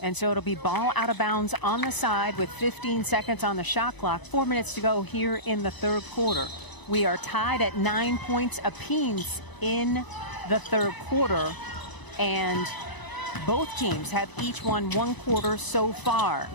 And so it'll be ball out of bounds on the side with 15 seconds on the shot clock. 4 minutes to go here in the third quarter. We are tied at 9 points apiece in the third quarter, and both teams have each won 1 quarter so far.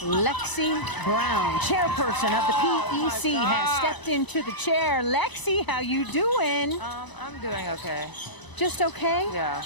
Lexi Brown, chairperson of the PEC, has stepped into the chair. Lexi, how you doing? I'm doing okay. Just okay? Yeah.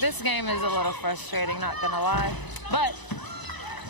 This game is a little frustrating, not gonna lie. But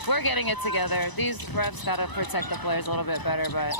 we're getting it together. These refs gotta protect the players a little bit better, but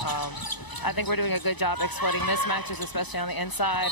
I think we're doing a good job exploiting mismatches, especially on the inside.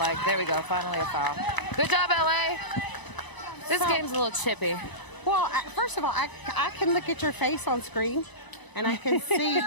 Like, there we go, finally a foul. Good job, LA. This game's a little chippy. Well, first of all, I can look at your face on screen, and I can see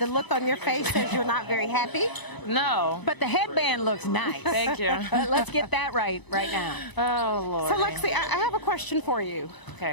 the look on your face that you're not very happy. No. But the headband looks nice. Thank you. Let's get that right now. Oh, Lord. So, Lexi, I have a question for you. Okay.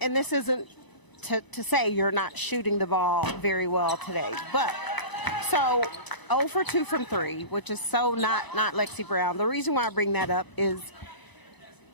And this isn't to say you're not shooting the ball very well today, but so 0 for 2 from 3, which is so not Lexi Brown. The reason why I bring that up is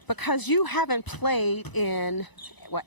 because you haven't played in,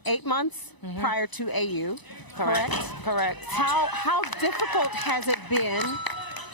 8 months prior to AU, correct? Correct. How difficult has it been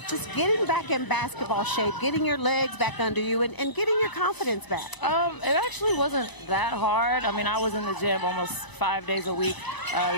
just getting back in basketball shape, getting your legs back under you, and getting your confidence back? It actually wasn't that hard. I mean, I was in the gym almost 5 days a week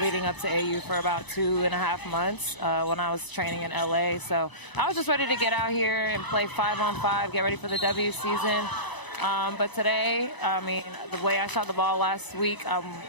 leading up to AU for about 2.5 months when I was training in LA. So I was just ready to get out here and play 5-on-5, get ready for the W season. But today, I mean, the way I shot the ball last week,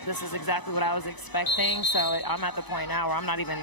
this is exactly what I was expecting. So I'm at the point now where I'm not even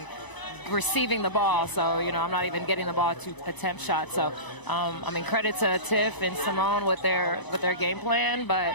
receiving the ball, so I'm not even getting the ball to attempt shots. So I mean, credit to Tiff and Simone with their game plan, but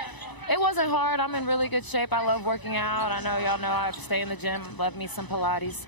it wasn't hard. I'm in really good shape. I love working out. I know y'all know I stay in the gym, love me some Pilates,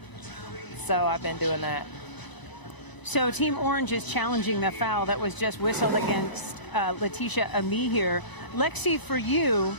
so I've been doing that. So Team Orange is challenging the foul that was just whistled against Letitia Amihere. Lexi, for you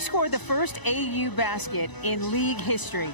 scored the first AU basket in league history.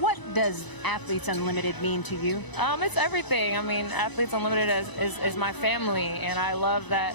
What does Athletes Unlimited mean to you? It's everything. I mean, Athletes Unlimited is my family, and I love that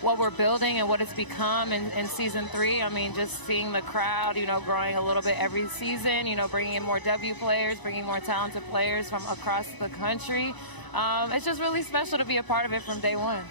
what we're building and what it's become in season 3. I mean, just seeing the crowd, growing a little bit every season, bringing in more W players, bringing more talented players from across the country. It's just really special to be a part of it from day one.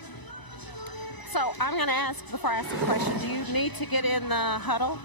So I'm going to ask, before I ask the question, do you need to get in the huddle?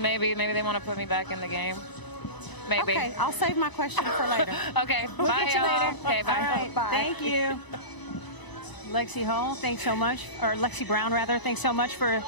Maybe they want to put me back in the game. Maybe. Okay, I'll save my question for later. Okay, We'll bye, get you y'all. later. Okay, bye. All right, bye. Thank you. Lexi Hall, thanks so much. Or Lexi Brown, rather. Thanks so much for...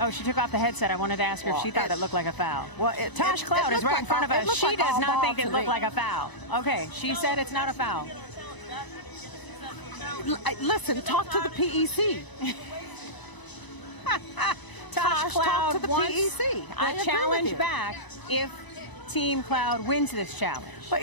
Oh, she took off the headset. I wanted to ask her if she thought it looked like a foul. Well, Tosh Cloud is right in front of us. She does not think it looked like a a foul. Okay, she said it's not a foul. Listen, talk to the PEC. Tosh talk Cloud to the wants PEC. I agree the with challenge you. back if Team Cloud wins this challenge. But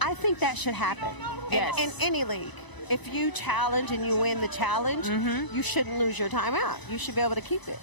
I think that should happen. Yes. In any league. If you challenge and you win the challenge, you shouldn't lose your timeout. You should be able to keep it.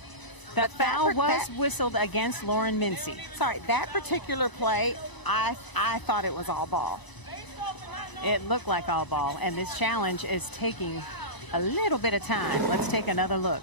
The foul was whistled against Lauren Mincy. Sorry, that particular play, I thought it was all ball. It looked like all ball, and this challenge is taking a little bit of time. Let's take another look.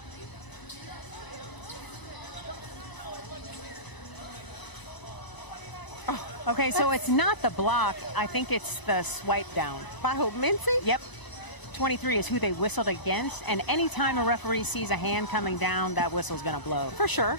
Okay, so it's not the block. I think it's the swipe down. By who, Mincy? Yep. 23 is who they whistled against, and anytime a referee sees a hand coming down, that whistle's going to blow. For sure.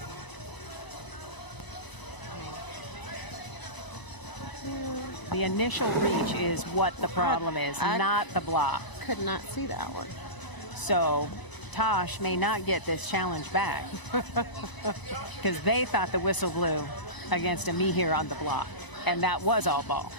The initial reach is what the problem is, not the block. Could not see that one. So Tosh may not get this challenge back because they thought the whistle blew against Amihere on the block, and that was all ball.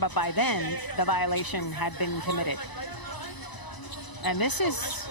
But by then, the violation had been committed. And this is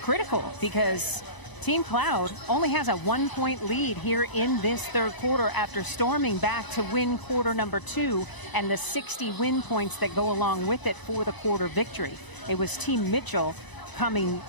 critical because Team Cloud only has a 1-point lead here in this third quarter after storming back to win quarter number 2 and the 60 win points that go along with it for the quarter victory. It was Team Mitchell coming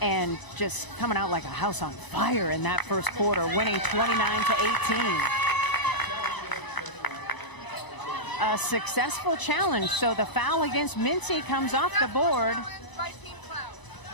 out like a house on fire in that first quarter, winning 29-18. A successful challenge, so the foul against Mincy comes off the board.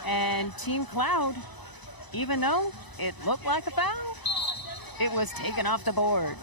And Team Cloud, even though it looked like a foul, it was taken off the board.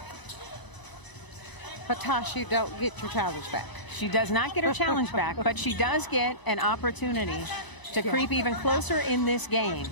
But Tosh, you don't get your challenge back. She does not get her challenge back, but she does get an opportunity to creep even closer in this game.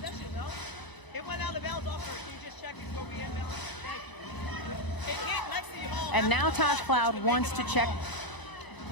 And now Tosh Cloud wants to check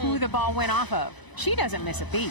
who the ball went off of. She doesn't miss a beat.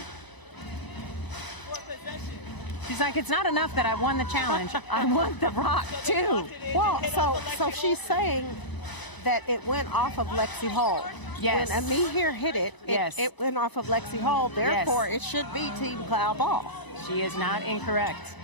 She's like, it's not enough that I won the challenge. I want the rock, too. Well, so she's saying that it went off of Lexi Hall. Yes. When Amihere hit it, Yes. it went off of Lexi Hall. Therefore, it should be Team Cloud ball. She is not incorrect.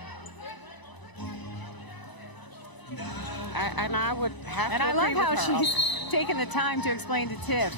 And I would have And to I love agree with how her. she's taken the time to explain to Tiff.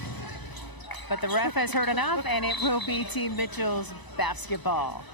But the ref has heard enough, and it will be Team Mitchell's basketball.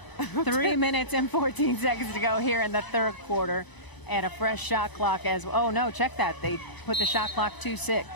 3 minutes and 14 seconds to go here in the third quarter. And a fresh shot clock as well. Oh, no, check that. They put the shot clock to 6.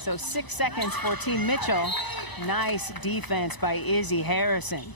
So 6 seconds for Team Mitchell. Nice defense by Izzy Harrison.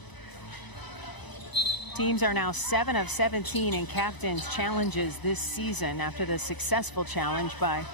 Teams are now 7 of 17 in captain's challenges this season after the successful challenge by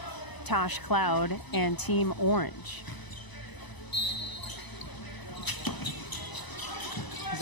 Tosh Cloud and Team Orange.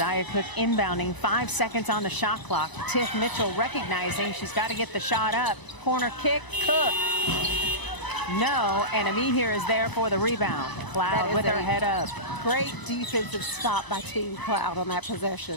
Zia Cook inbounding, 5 seconds on the shot clock. Tiff Mitchell recognizing she's got to get the shot up. Corner kick, Cook. No, and Amihere is there for the rebound. Cloud with her head up. Great defensive stop by Team Cloud on that possession.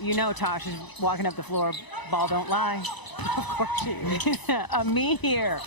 You know Tosh is walking up the floor. Ball don't lie. Of course she is. Amihere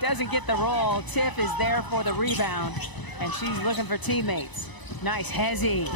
doesn't get the roll. Tiff is there for the rebound, and she's looking for teammates. Nice Hezzy.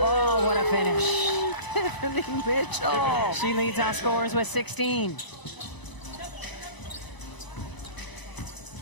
Oh, what a finish. Tiffany Mitchell. She leads our scores with 16.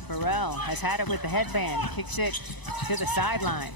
Burrell has had it with the headband. Kicks it to the sideline.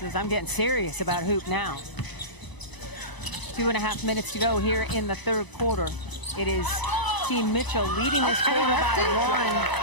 Says, I'm getting serious about hoop now. 2.5 minutes to go here in the third quarter. It is Team Mitchell leading this quarter by 1.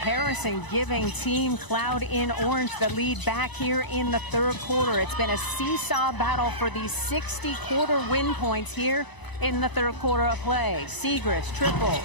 Harrison giving Team Cloud in orange the lead back here in the third quarter. It's been a seesaw battle for these 60 quarter win points here in the third quarter of play. Segrist, triple.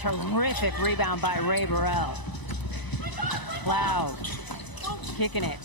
Terrific rebound by Ray Burrell. Cloud kicking it.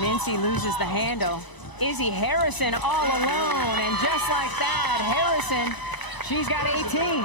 Mincy loses the handle. Izzy Harrison all alone, and just like that, Harrison, she's got 18.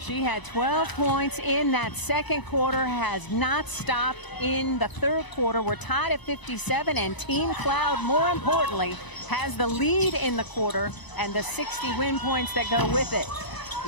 She had 12 points in that second quarter, has not stopped in the third quarter. We're tied at 57, and Team Cloud, more importantly, has the lead in the quarter and the 60 win points that go with it.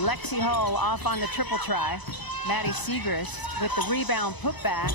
Lexi Hull off on the triple try. Maddie Segrist with the rebound putback.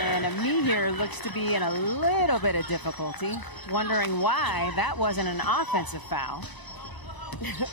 And Amihere looks to be in a little bit of difficulty, wondering why that wasn't an offensive foul.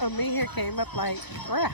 Amihere came up like, ref,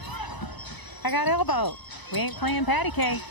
I got elbow. We ain't playing patty cake.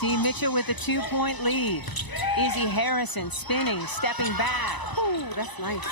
Team Mitchell with a 2-point lead. Izzy Harrison spinning, stepping back. Ooh, that's nice.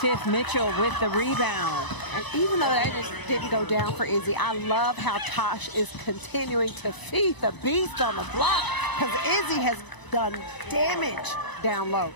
Tiff Mitchell with the rebound. And even though that didn't go down for Izzy, I love how Tosh is continuing to feed the beast on the block, because Izzy has done damage down low.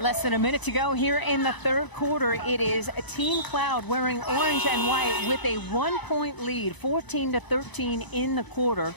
Less than a minute to go here in the third quarter. It is Team Cloud wearing orange and white with a 1-point lead, 14-13 in the quarter,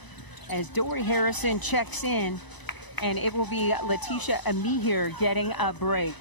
as Dory Harrison checks in, and it will be Letitia Amihere getting a break.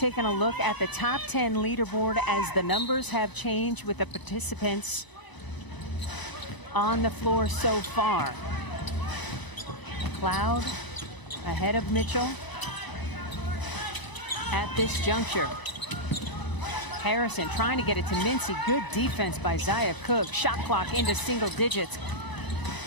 Taking a look at the top 10 leaderboard as the numbers have changed with the participants on the floor so far. Cloud ahead of Mitchell at this juncture. Harrison trying to get it to Mincy. Good defense by Zia Cook. Shot clock into single digits.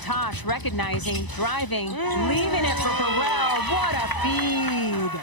Tosh recognizing, driving, leaving it for Burrell. What a feed.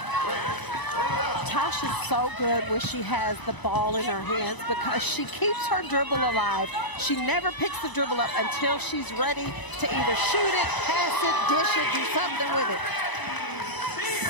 Tosh is so good when she has the ball in her hands because she keeps her dribble alive. She never picks the dribble up until she's ready to either shoot it, pass it, dish it, do something with it.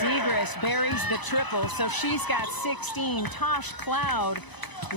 Segrist buries the triple, so she's got 16. Tosh Cloud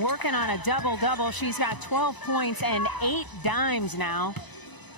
working on a double-double. She's got 12 points and 8 dimes now.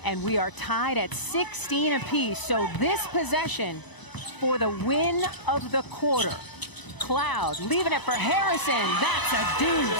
And we are tied at 16 apiece. So this possession for the win of the quarter. Cloud leaving it for Harrison. That's a deuce.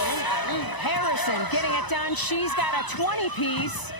Harrison getting it done. She's got a 20-piece.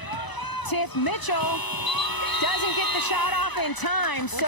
Tiff Mitchell doesn't get the shot off in time. So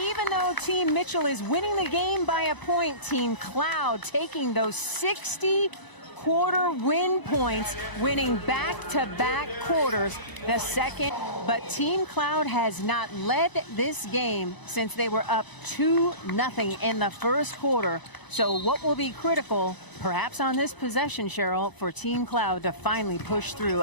even though Team Mitchell is winning the game by a point, Team Cloud taking those 60 quarter win points, winning back-to-back quarters the second. But Team Cloud has not led this game since they were up 2-0 in the first quarter. So what will be critical, perhaps on this possession, Cheryl, for Team Cloud to finally push through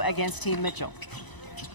against Team Mitchell?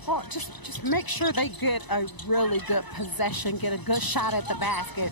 Well, just make sure they get a really good possession, get a good shot at the basket.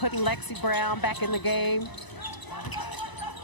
Putting Lexi Brown back in the game.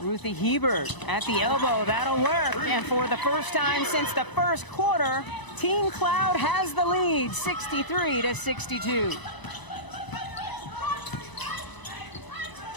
Ruthie Hebert at the elbow. That'll work. And for the first time since the first quarter, Team Cloud has the lead, 63-62.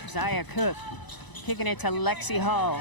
Zia Cook kicking it to Lexi Hull.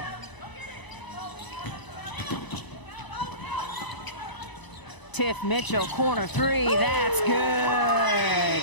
Tiff Mitchell, corner three. That's good.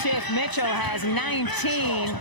Tiff Mitchell has 19.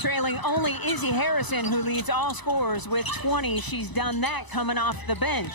Trailing only Izzy Harrison, who leads all scorers with 20. She's done that coming off the bench.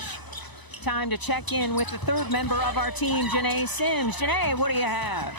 Time to check in with the third member of our team, Janae Sims. Janae, what do you have?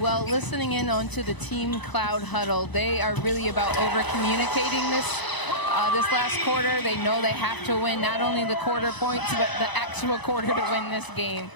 Well, listening in onto the Team Cloud huddle, they are really about over-communicating this last quarter. They know they have to win not only the quarter points, but the actual quarter to win this game.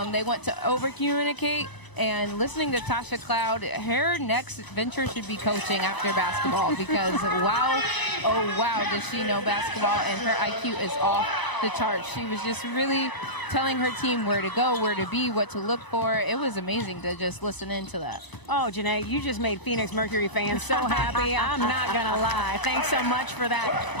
They want to over-communicate, and listening to Tasha Cloud, her next venture should be coaching after basketball because wow, oh wow, does she know basketball, and her IQ is off the charts. She was just really telling her team where to go, where to be, what to look for. It was amazing to just listen into that. Oh, Janae, you just made Phoenix Mercury fans so happy. I'm not going to lie. Thanks so much for that.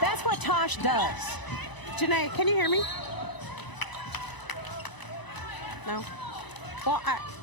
That's what Tosh does. Janae, can you hear me? No? Well,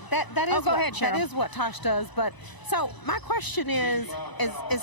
that is go ahead, Cheryl. That is what Tosh does. But so my question is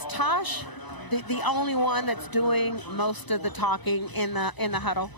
Tosh the only one that's doing most of the talking in the huddle?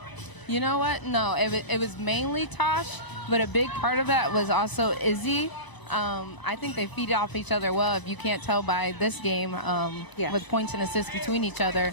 You know what? No, it was mainly Tosh, but a big part of that was also Izzy. I think they feed off each other well. If you can't tell by this game, with points and assists between each other,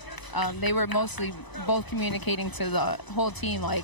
they were mostly both communicating to the whole team like,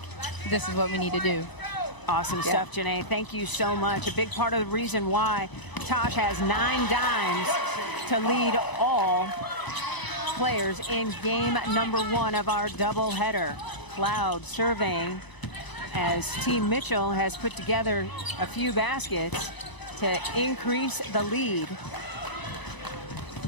this is what we need to do. Awesome stuff, Janae. Thank you so much. A big part of the reason why Tosh has 9 dimes to lead all players in game number 1 of our doubleheader. Cloud surveying as Team Mitchell has put together a few baskets to increase the lead.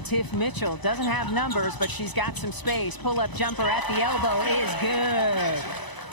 Tiff Mitchell doesn't have numbers, but she's got some space. Pull-up jumper at the elbow is good.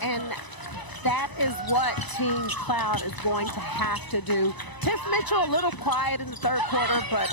And that is what Team Cloud is going to have to do. Tiff Mitchell a little quiet in the third quarter, but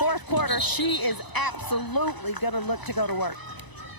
fourth quarter, she is absolutely going to look to go to work.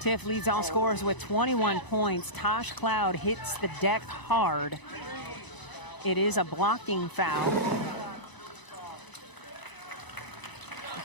Tiff leads all scorers with 21 points. Tosh Cloud hits the deck hard. It is a blocking foul.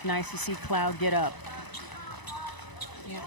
Nice to see Cloud get up. Yeah.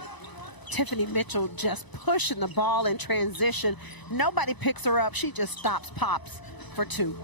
Tiffany Mitchell just pushing the ball in transition. Nobody picks her up. She just stops, pops for 2.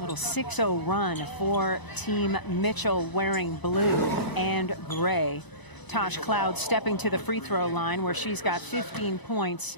Little 6-0 run for Team Mitchell wearing blue and gray. Tosh Cloud stepping to the free throw line where she's got 15 points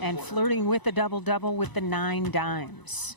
and flirting with the double-double with the 9 dimes.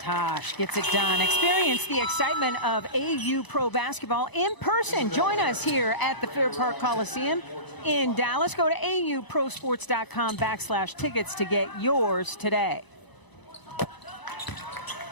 Tosh gets it done. Experience the excitement of AU Pro Basketball in person. Join us here at the Fair Park Coliseum in Dallas. Go to auprosports.com/tickets to get yours today.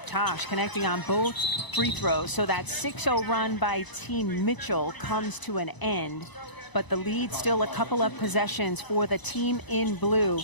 Tosh connecting on both free throws, so that 6-0 run by Team Mitchell comes to an end, but the lead still a couple of possessions for the team in blue,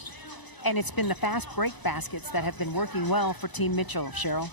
and it's been the fast break baskets that have been working well for Team Mitchell. Cheryl?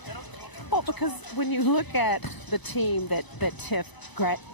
Well, because when you look at the team that Tiff drafted,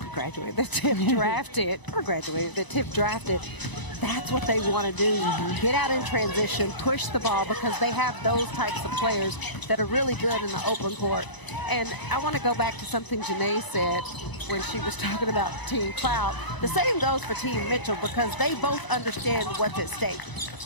that's what they want to do. Get out in transition, push the ball, because they have those types of players that are really good in the open court. And I want to go back to something Janae said when she was talking about Team Cloud. The same goes for Team Mitchell, because they both understand what's at stake.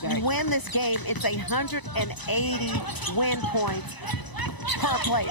Right. Win this game, it's 180 win points per player.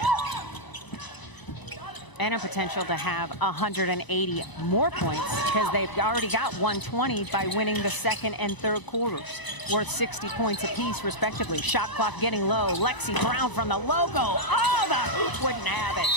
And a potential to have 180 more points because they've already got 120 by winning the second and third quarters, worth 60 points apiece, respectively. Shot clock getting low. Lexi Brown from the logo. Oh, the hoop wouldn't have it.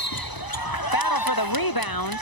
Battle for the rebound.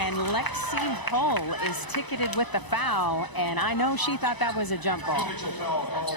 And Lexi Hull is ticketed with the foul, and I know she thought that was a jump ball.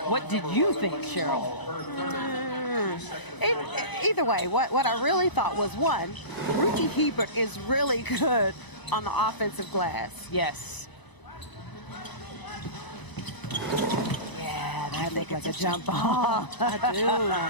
What did you think, Cheryl? Either way, what I really thought was, one, Ruthie Hebert is really good on the offensive glass. Yes. Yeah, I think it's a jump ball. I do.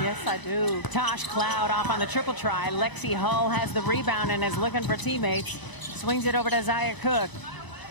Yes, I do. Tosh Cloud off on the triple try. Lexi Hull has the rebound and is looking for teammates. Swings it over to Zaya Cook.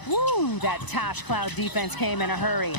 Woo, that Tosh Cloud defense came in a hurry.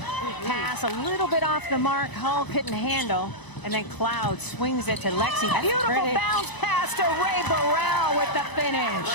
Pass a little bit off the mark. Hull couldn't handle. And then Cloud swings it to Lexi. Beautiful bounce pass to Ray Burrell with the finish.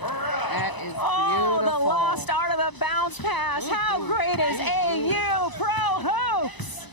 That is beautiful. Oh, the lost art of the bounce pass. How great is AU Pro Hoops?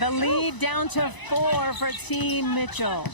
The lead down to 4 for Team Mitchell.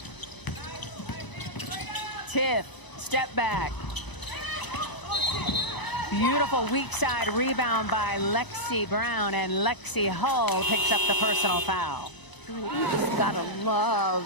Tiff, step back. Beautiful weak side rebound by Lexi Brown, and Lexi Hull picks up the personal foul. You just gotta love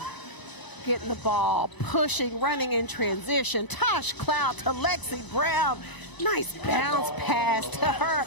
getting the ball, pushing, running in transition. Tosh Cloud to Lexi Brown. Nice bounce pass to her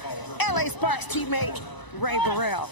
LA Sparks teammate, Ray Burrell.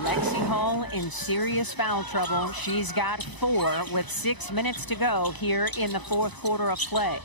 Lexi Hull in serious foul trouble. She's got 4 with 6 minutes to go here in the fourth quarter of play.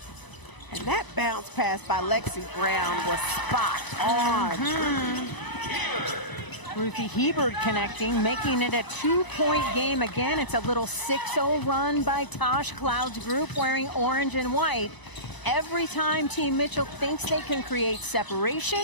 And that bounce pass by Lexi Brown was spot on. Ruthie Hebert connecting, making it a 2-point game again. It's a little 6-0 run by Tosh Cloud's group wearing orange and white. Every time Team Mitchell thinks they can create separation,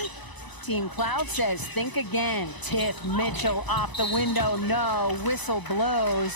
Team Cloud says, think again. Tiff Mitchell off the window, no. Whistle blows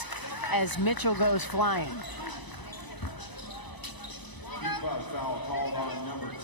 as Mitchell goes flying. Cloud foul called on number 2,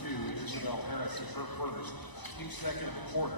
Isabel Harrison, her first, team second of the quarter.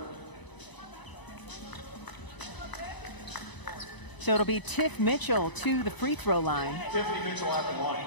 So it'll be Tiff Mitchell to the free throw line. Tiffany Mitchell at the line.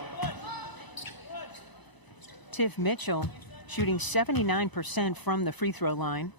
Tiff Mitchell shooting 79% from the free throw line.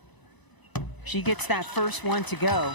She gets that first one to go.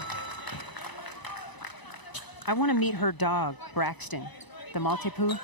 I want to meet her dog, Braxton, the Maltipoo.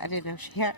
I didn't know she had.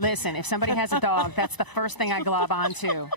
Listen, if somebody has a dog, that's the first thing I glob onto.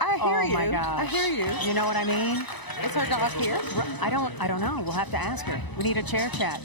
I hear you. Oh my gosh. I hear you. You know what I mean? Is her dog here? I don't know. We'll have to ask her. We need a chair chat.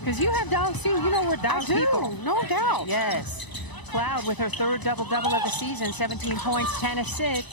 Because you have dogs too. You know we're dog I do, people. no doubt. Yes. Cloud with her third double-double of the season, 17 points, 10 assists.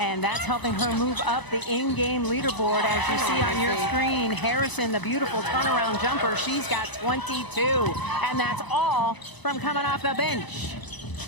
And that's helping her move up the in-game leaderboard. As you see on your screen, Harrison, the beautiful turnaround jumper, she's got 22. And that's all from coming off the bench.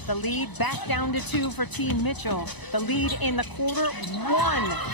The lead back down to 2 for Team Mitchell. The lead in the quarter, 1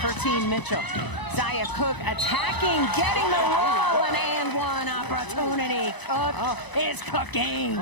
for Team Mitchell. Zaya Cook attacking, getting the roll, and one opportunity. Cook is cooking.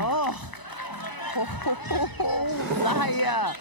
Zaya,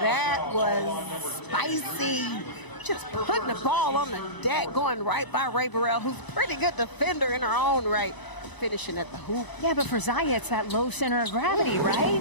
that was spicy. Just putting the ball on the deck, going right by Ray Burrell, who's a pretty good defender in her own right, finishing at the hoop. Yeah, but for Zaya, it's that low center of gravity, right?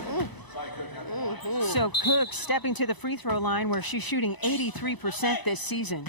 So Cook stepping to the free throw line where she's shooting 83% this season.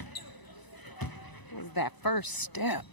Was that first step.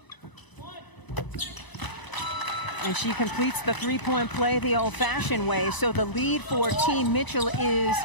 And she completes the three-point play the old-fashioned way. So the lead for Team Mitchell is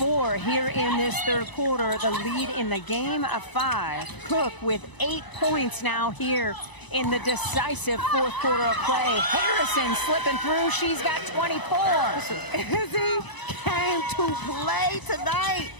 4 here in this third quarter. The lead in the game of 5. Cook with 8 points now here in the decisive fourth quarter of play. Harrison slipping through. She's got 24. Izzy came to play tonight.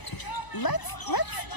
Let's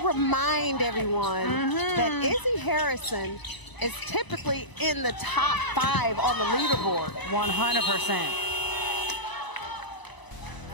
remind everyone that Izzy Harrison is typically in the top 5 on the leaderboard. 100%.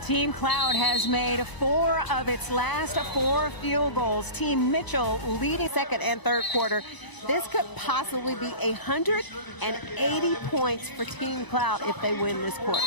Team Cloud has made 4 of its last 4 field goals. Team Mitchell leading Second and third quarter. This could possibly be 180 points for Team Cloud if they win this quarter.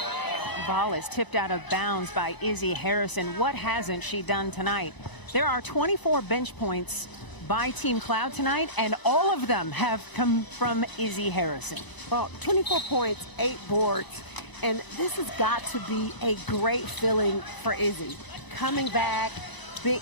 Ball is tipped out of bounds by Izzy Harrison. What hasn't she done tonight? There are 24 bench points by Team Cloud tonight, and all of them have come from Izzy Harrison. Well, 24 points, 8 boards, and this has got to be a great feeling for Izzy. Coming back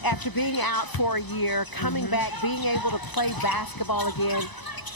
after being out for a year, coming back, being able to play basketball again,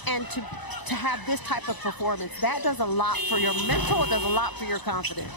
and to have this type of performance, that does a lot for your mental, it does a lot for your confidence.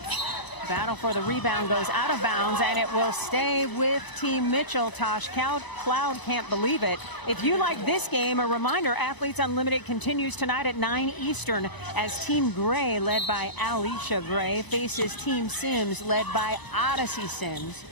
Battle for the rebound goes out of bounds, and it will stay with Team Mitchell. Tosh Cloud can't believe it. If you like this game, a reminder, Athletes Unlimited continues tonight at 9 Eastern as Team Gray, led by Alicia Gray, faces Team Sims, led by Odyssey Sims.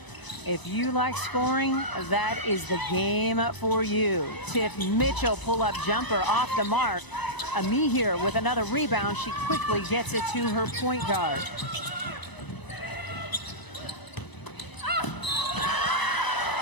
If you like scoring, that is the game for you. Tiff Mitchell pull-up jumper off the mark. Amihir with another rebound. She quickly gets it to her point guard.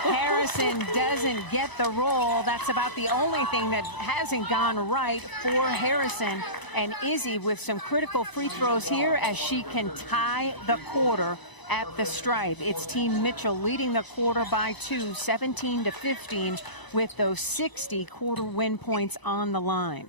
Harrison doesn't get the roll. That's about the only thing that hasn't gone right for Harrison. And Izzy with some critical free throws here as she can tie the quarter at the stripe. It's Team Mitchell leading the quarter by 2, 17-15, with those 60 quarter win points on the line.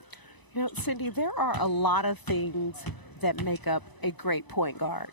You know, Cindy, there are a lot of things that make up a great point guard.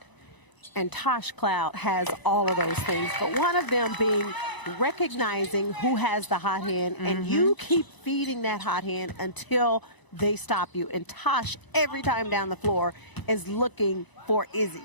and Tosh Cloud has all of those things, but one of them being recognizing who has the hot hand, and you keep feeding that hot hand until they stop you. And Tosh, every time down the floor, is looking for Izzy.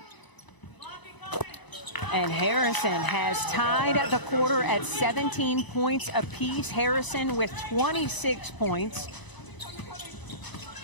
And Harrison has tied the quarter at 17 points apiece. Harrison with 26 points.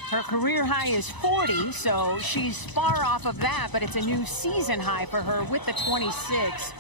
Her career high is 40, so she's far off of that, but it's a new season high for her with the 26.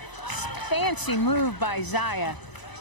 Fancy move by Zaya,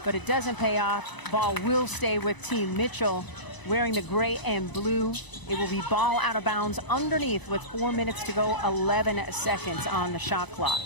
but it doesn't pay off. Ball will stay with Team Mitchell, wearing the gray and blue. It will be ball out of bounds underneath with 4 minutes to go, 11 seconds on the shot clock.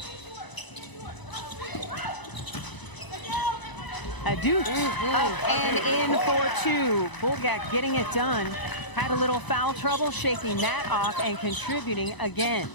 Adu up and in for two. Bulgak getting it done. Had a little foul trouble, shaking that off and contributing again.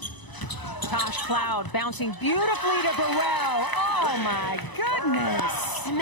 Tosh Cloud bouncing beautifully to Burrell. Oh my goodness. And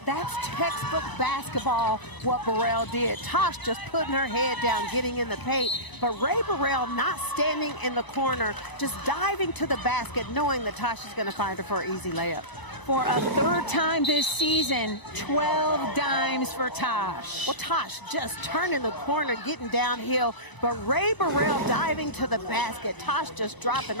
that's textbook basketball, what Burrell did. Tosh just putting her head down, getting in the paint. But Ray Burrell not standing in the corner, just diving to the basket, knowing that Tosh is going to find her for an easy layup. For a third time this season, 12 dimes for Tosh. Well, Tosh just turning the corner, getting downhill, but Ray Burrell diving to the basket. Tosh just dropping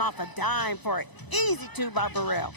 off a dime for an easy two by Burrell.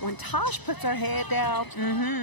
When Tosh puts her head down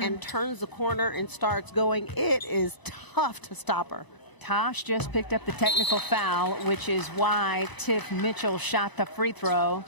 and turns the corner and starts going, it is tough to stop her. Tosh just picked up the technical foul, which is why Tiff Mitchell shot the free throw.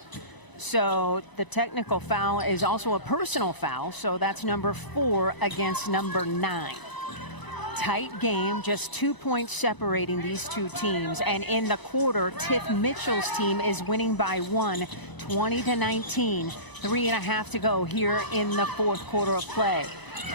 So the technical foul is also a personal foul, so that's number 4 against number 9. Tight game, just 2 points separating these two teams. And in the quarter, Tiff Mitchell's team is winning by 1, 20-19. 3.5 to go here in the fourth quarter of play.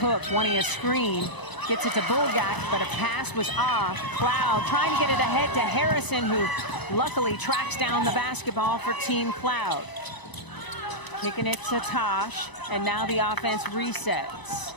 Cook wanting a screen. Gets it to Bulgak, but a pass was off. Cloud trying to get it ahead to Harrison, who luckily tracks down the basketball for Team Cloud. Kicking it to Tosh, and now the offense resets.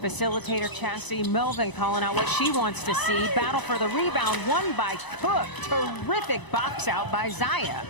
Facilitator Chastity Melvin calling out what she wants to see. Battle for the rebound, won by Cook. Terrific box out by Zaya.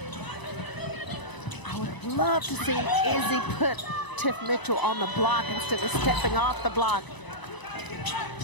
I would love to see Izzy put Tiff Mitchell on the block instead of stepping off the block.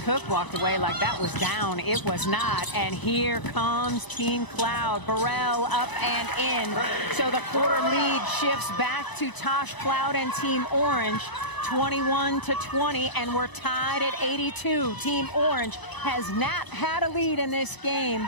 Cook walked away like that was down. It was not. And here comes Team Cloud. Burrell up and in. So the quarter lead shifts back to Tosh Cloud and Team Orange. 21-20, and we're tied at 82. Team Orange has not had a lead in this game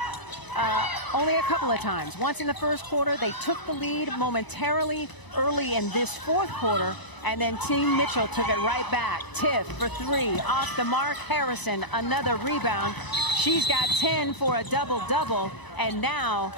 only a couple of times. Once in the first quarter, they took the lead momentarily early in this fourth quarter, and then Team Mitchell took it right back. Tiff for 3, off the mark. Harrison, another rebound. She's got 10 for a double-double, and now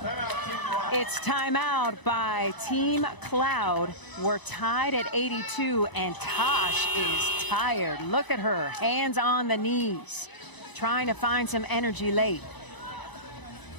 it's timeout by Team Cloud. We're tied at 82, and Tosh is tired. Look at her, hands on the knees, trying to find some energy late.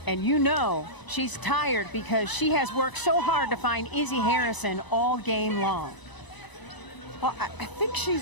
And you know she's tired because she has worked so hard to find Izzy Harrison all game long. Well, I think she's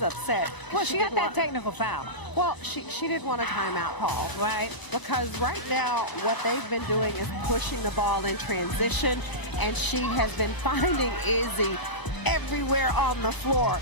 upset. Well, she got that technical foul. Well, she didn't want a timeout call, right? Because right now what they've been doing is pushing the ball in transition, and she has been finding Izzy everywhere on the floor.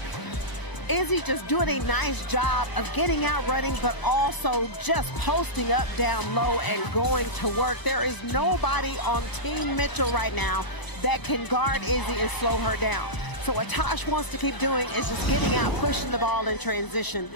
Izzy just doing a nice job of getting out running, but also just posting up down low and going to work. There is nobody on Team Mitchell right now that can guard Izzy and slow her down. So what Tosh wants to keep doing is just getting out, pushing the ball in transition.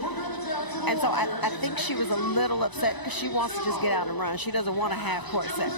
And so I think she was a little upset because she wants to just get out and run. She doesn't want to have court set.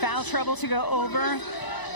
Foul trouble to go over.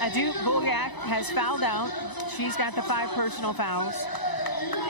Adu Bulgak has fouled out. She's got the 5 personal fouls.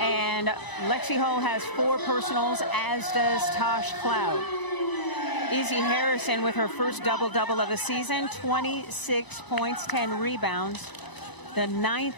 And Lexi Hull has 4 personals, as does Tosh Cloud. Izzy Harrison with her first double-double of the season, 26 points, 10 rebounds. The 9th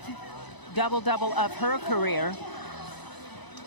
double-double of her career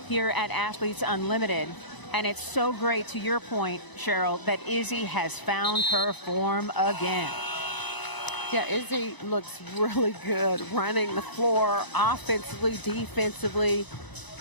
here at Athletes Unlimited. And it's so great, to your point, Cheryl, that Izzy has found her form again. Yeah, Izzy looks really good running the floor offensively, defensively,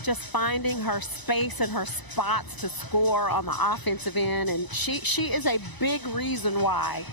just finding her space and her spots to score on the offensive end. And she is a big reason why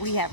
we have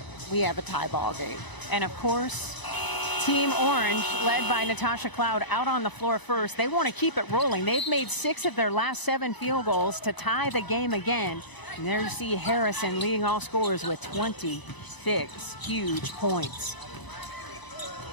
a tie ball game. And of course, Team Orange, led by Natasha Cloud, out on the floor first. They want to keep it rolling. They've made 6 of their last 7 field goals to tie the game again. And there you see Harrison leading all scorers with 26 huge points.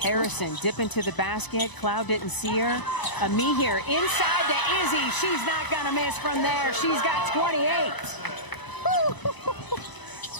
Harrison dipping to the basket. Cloud didn't see her. Amihere inside to Izzy. She's not going to miss from there. She's got 28.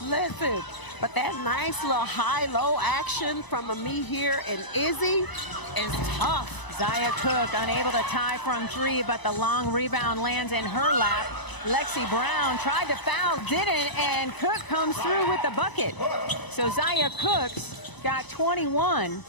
Listen, but that nice little high-low action from Amihere and Izzy is tough. Zaya Cook unable to tie from 3, but the long rebound lands in her lap. Lexi Brown tried to foul, didn't, and Cook comes through with the bucket. So Zaya Cook's got 21.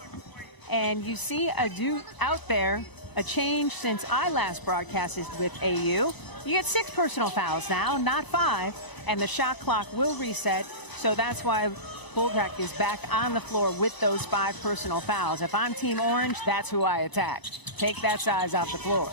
And you see Adut out there, a change since I last broadcasted with AU. You get 6 personal fouls now, not 5, and the shot clock will reset. So that's why Bulgak is back on the floor with those 5 personal fouls. If I'm Team Orange, that's who I attack. Take that size off the floor.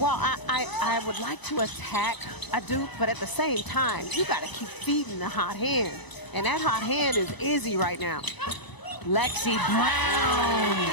Well, I would like to attack Adut, but at the same time, you got to keep feeding the hot hand. And that hot hand is Izzy right now. Lexi Brown.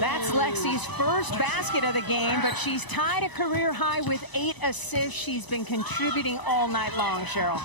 That's Lexi's first basket of the game, but she's tied a career high with 8 assists. She's been contributing all night long, Cheryl.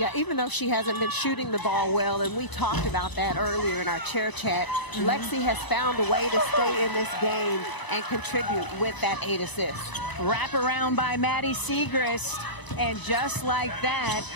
Yeah, even though she hasn't been shooting the ball well, and we talked about that earlier in our chair chat, Lexi has found a way to stay in this game and contribute with that 8 assists. Wrap around by Maddie Siegrist, and just like that,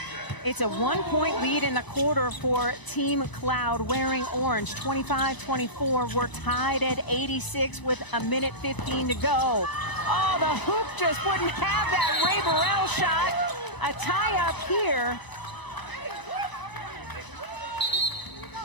it's a 1-point lead in the quarter for Team Cloud wearing orange. 25-24. We're tied at 86 with a minute 15 to go. Oh, the hoop just wouldn't have that Ray Burrell shot. A tie up here.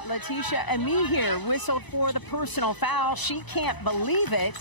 Letitia Amihere whistled for the personal foul. She can't believe it.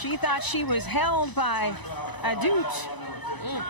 She thought she was held by Adut. Yeah.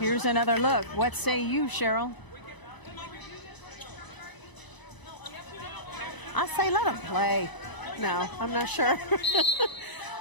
Here's another look. What say you, Cheryl? I say let him play. No, I'm not sure. I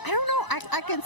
don't know. I can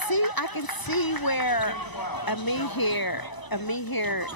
see where Amihere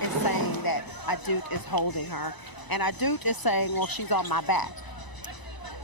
is saying that Adut is holding her, and Adut is saying, well, she's on my back.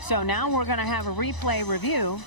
So now we're going to have a replay review.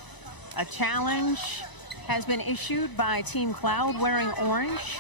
A challenge has been issued by Team Cloud wearing orange.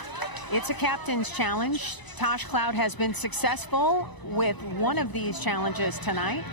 It's a captain's challenge. Tosh Cloud has been successful with one of these challenges tonight,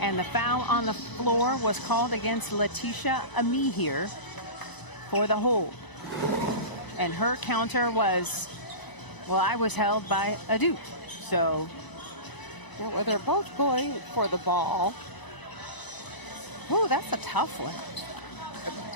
and the foul on the floor was called against Letitia Amihere for the hold. And her counter was, well, I was held by Adut. So, yeah, well, they're both going for the ball. Oh, that's a tough one.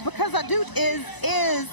Because Adut is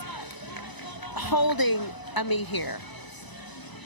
holding Amihere.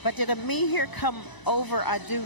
But did Amihere come over Adut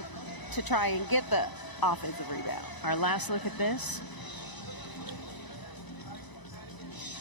to try and get the offensive rebound? Our last look at this.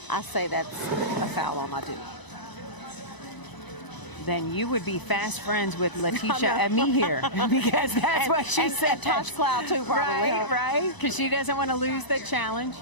I say that's a foul on Adut. Then you would be fast friends with Letitia Amihere, because that's what she said. Tosh Cloud too, probably. Right, because she doesn't want to lose the challenge.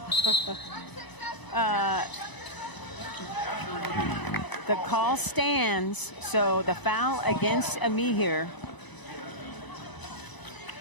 The call stands, so the foul against Amihere,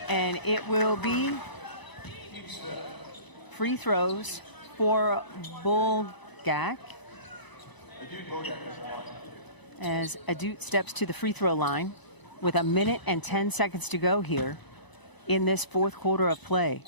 and it will be free throws for Bulgak as Adut steps to the free throw line with a minute and 10 seconds to go here in this fourth quarter of play.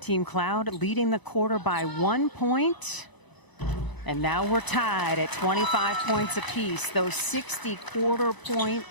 Team Cloud leading the quarter by 1 point. And now we're tied at 25 points apiece. Those 60 quarter points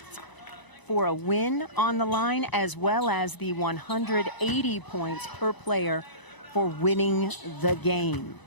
for a win on the line, as well as the 180 points per player for winning the game.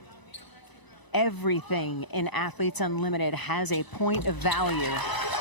Everything in Athletes Unlimited has a point of value,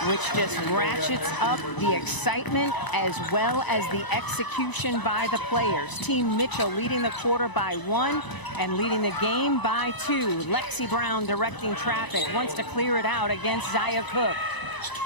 which just ratchets up the excitement as well as the execution by the players. Team Mitchell leading the quarter by 1 and leading the game by 2. Lexi Brown directing traffic, wants to clear it out against Zaya Cook.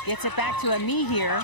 Gets it back to Amihere.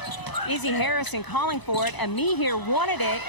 Izzy Harrison calling for it. Amihere wanted it.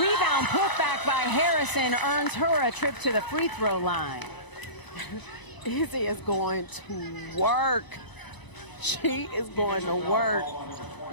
Rebound put back by Harrison earns her a trip to the free throw line. Izzy is going to work. She is going to work.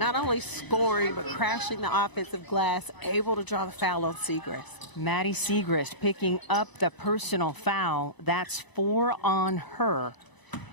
Not only scoring, but crashing the offensive glass, able to draw the foul on Siegrist. Maddie Siegrist picking up the personal foul. That's 4 on her.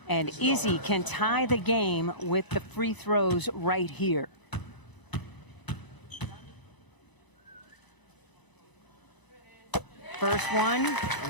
And Izzy can tie the game with the free throws right here. First one,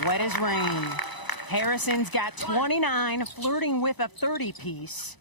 wet as rain. Harrison's got 29, flirting with a 30-piece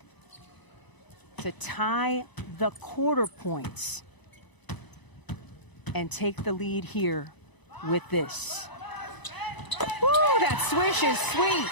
to tie the quarter points and take the lead here with this. Ooh, that swish is sweet.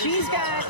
She's got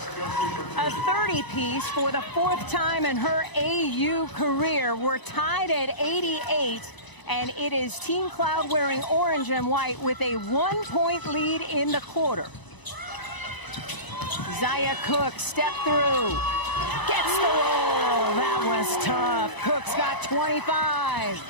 a 30-piece for the 4th time in her AU career. We're tied at 88, and it is Team Cloud wearing orange and white with a 1-point lead in the quarter. Zaya Cook step through. Gets the roll. That was tough. Cook's got 25.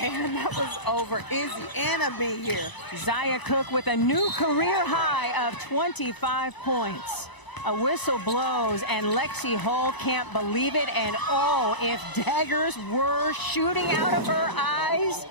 And that was over Izzy and me here. Zaya Cook with a new career high of 25 points. A whistle blows, and Lexi Hull can't believe it. And oh, if daggers were shooting out of her eyes,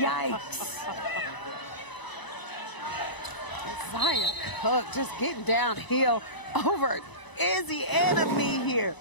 yikes. Zaya Cook just getting downhill over Izzy and me here.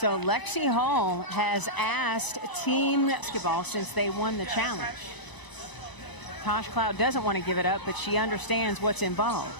So Lexi Hull has asked Team Basketball since they won the challenge. Posh Cloud doesn't want to give it up, but she understands what's involved.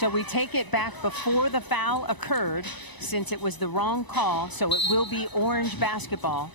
So we take it back before the foul occurred, since it was the wrong call, so it will be orange basketball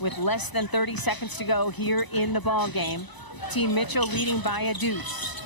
with less than 30 seconds to go here in the ball game. Team Mitchell leading by a deuce.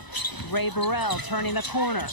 Ray Burrell turning the corner,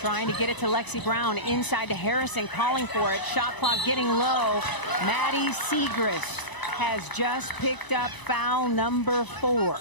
trying to get it to Lexi Brown, inside to Harrison, calling for it. Shot clock getting low. Maddie Siegrist has just picked up foul number 4.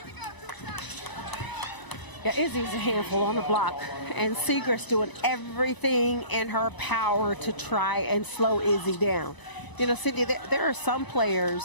Yeah, Izzy was a handful on the block, and Siegrist doing everything in her power to try and slow Izzy down. You know, Cindy, there are some players,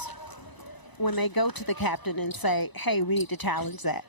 when they go to the captain and say, hey, we need to challenge that,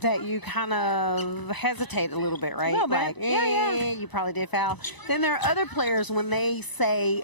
that you kind of hesitate a little bit, right? A little bit. Like, Yeah. you probably did foul. Then there are other players, when they say,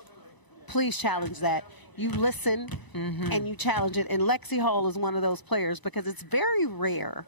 please challenge that, you listen and you challenge it. And Lexi Hull is one of those players, because it's very rare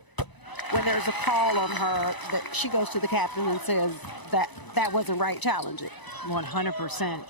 when there's a call on her that she goes to the captain and says that wasn't right, challenge it. 100%.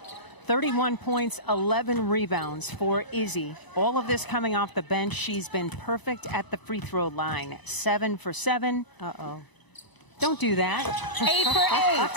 31 points, 11 rebounds for Izzy. All of this coming off the bench. She's been perfect at the free throw line. 7 for 7. Uh-oh. Don't do that. 8 for 8.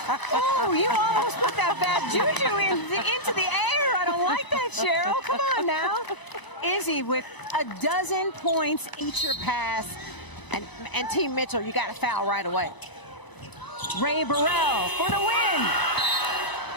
Oh, you almost put that bad juju into the air. I don't like that, Cheryl. Come on now. Izzy with a dozen points Eat your pass. And Team Mitchell, you got to foul right away. Ray Burrell for the win.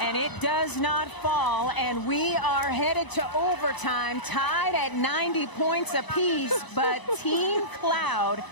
And it does not fall, and we are headed to overtime, tied at 90 points apiece, but Team Cloud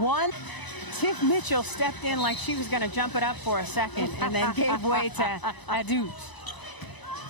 won. Tiff Mitchell stepped in like she was going to jump it up for a second and then gave way to Adut.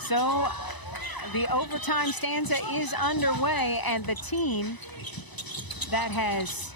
So the overtime stanza is underway, and the team that has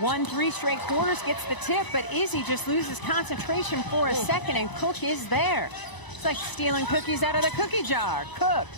won 3 straight quarters gets the tip, but Izzy just loses concentration for a second, and Cook is there. It's like stealing cookies out of the cookie jar. Cook.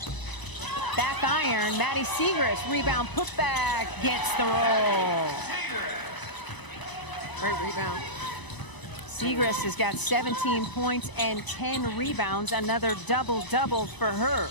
Back iron. Maddie Siegrist. Rebound. Putback. Gets the roll. Great rebound. Siegrist has got 17 points and 10 rebounds. Another double-double for her.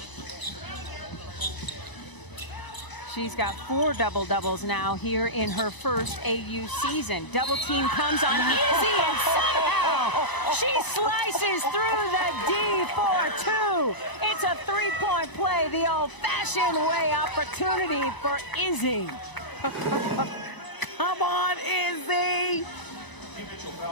She's got 4 double-doubles now here in her first AU season. Double team comes on Izzy, and somehow she slices through the D for 2. It's a 3-point play, the old-fashioned way opportunity for Izzy. Come on, Izzy.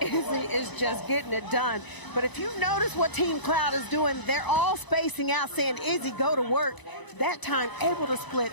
Izzy is just getting it done. But if you notice what Team Cloud is doing, they're all spacing out, saying, Izzy, go to work. That time, able to split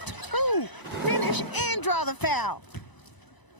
2, finish, and draw the foul.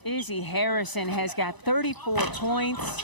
Izzy Harrison has got 34 points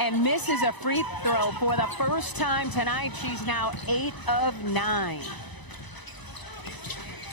and misses a free throw for the first time tonight. She's now 8 of 9.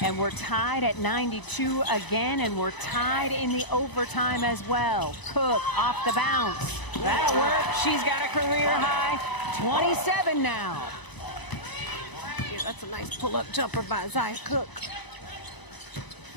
And we're tied at 92 again, and we're tied in the overtime as well. Cook off the bounce. That'll work. She's got a career high 27 now. Yeah, that's a nice pull-up jumper by Zia Cook.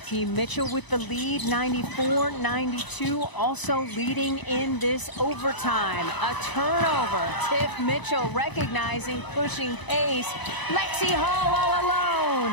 Team Mitchell with the lead, 94-92, also leading in this overtime. A turnover. Tiff Mitchell recognizing, pushing pace. Lexi Hall all alone.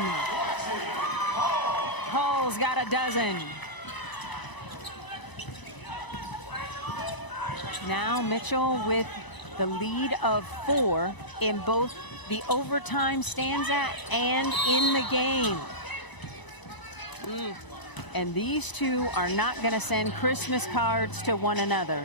Hall's got a dozen. Now Mitchell with the lead of 4 in both the overtime stanza and in the game. And these two are not going to send Christmas cards to one another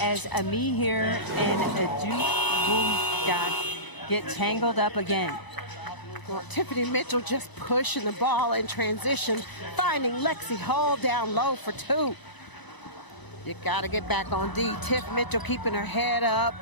as Ami here and Adut Bunga get tangled up again. Well, Tiffany Mitchell just pushing the ball in transition, finding Lexi Hall down low for 2. You got to get back on D. Tiff Mitchell keeping her head up,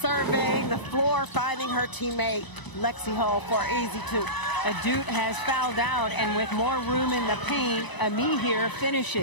surveying the floor, finding her teammate Lexi Hall for an easy 2. Adut has fouled out, and with more room in the paint, Ami here finishes.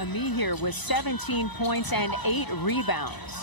Ami here with 17 points and 8 rebounds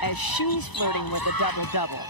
as she's flirting with a double-double.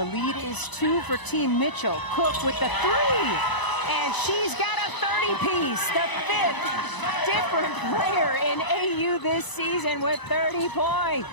The lead is 2 for Team Mitchell. Cook with the 3, and she's got a 30-piece, the 5th different player in AU this season with 30 points.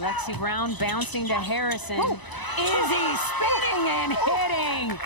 Lexi Brown bouncing to Harrison. Izzy spinning and hitting.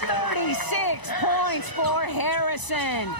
36 points for Harrison.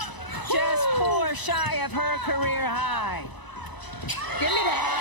Just 4 shy of her career high. Give me that.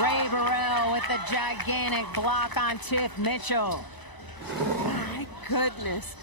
Ray Burrell with the gigantic block on Tiff Mitchell. My goodness.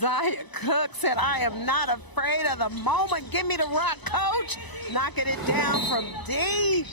Zia Cook said, I am not afraid of the moment. Give me the rock, coach. Knocking it down from deep.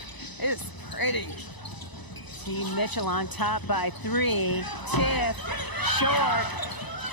It's pretty. Team Mitchell on top by 3. Tiff, short,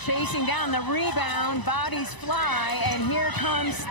chasing down the rebound. Bodies fly, and here comes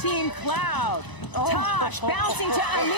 Team Cloud. Tosh bouncing to Ami.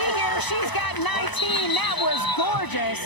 She's got 19. That was gorgeous.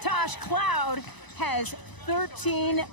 Tosh Cloud has 13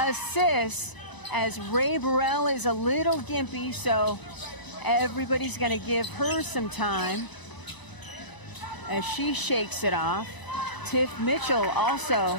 assists as Ray Burrell is a little gimpy, so everybody's going to give her some time as she shakes it off. Tiff Mitchell also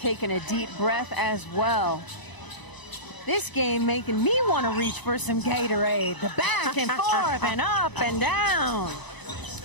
taking a deep breath as well. This game making me want to reach for some Gatorade. The back and forth and up and down.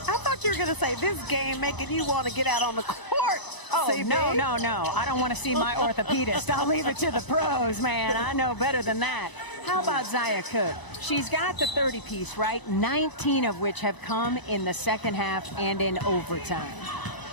I thought you were going to say this game making you want to get out on the court. Oh, no. I don't want to see my orthopedist. I'll leave it to the pros, man. I know better than that. How about Zia Cook? She's got the 30-piece, right? 19 of which have come in the second half and in overtime.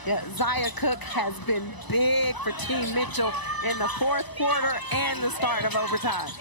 Yeah, Zia Cook has been big for Team Mitchell in the 4th quarter and the start of overtime.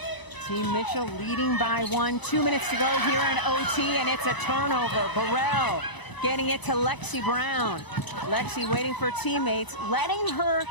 Team Mitchell leading by 1. 2 minutes to go here in OT, and it's a turnover. Burrell getting it to Lexi Brown. Lexi waiting for teammates, letting her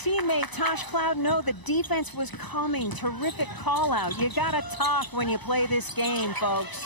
teammate Tosh Cloud know the defense was coming. Terrific call out. You gotta talk when you play this game, folks.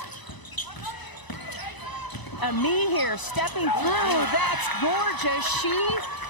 Ami here stepping through. That's gorgeous. She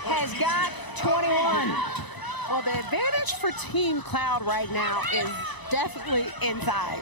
has got 21. Well, the advantage for Team Cloud right now is definitely inside.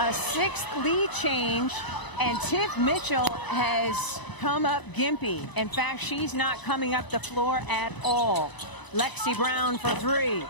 A 6th lead change, and Tiff Mitchell has come up gimpy. In fact, she's not coming up the floor at all. Lexi Brown for 3.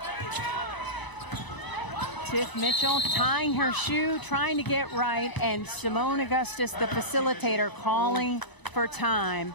Tiff Mitchell tying her shoe, trying to get right, and Simone Augustus, the facilitator, calling for time.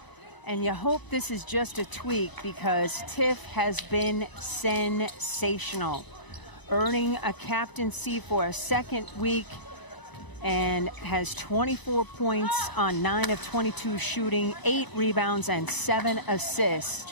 And you hope this is just a tweak because Tiff has been sensational, earning a captaincy for a 2nd week and has 24 points on 9 of 22 shooting, 8 rebounds, and 7 assists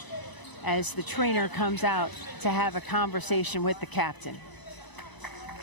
as the trainer comes out to have a conversation with the captain.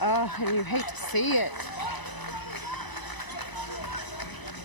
Oh, and you hate to see it.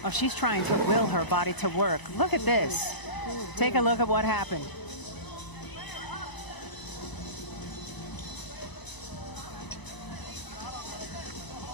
Oh, she's trying to will her body to work. Look at this. Take a look at what happened.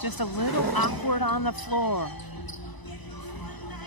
just a little awkward on the floor.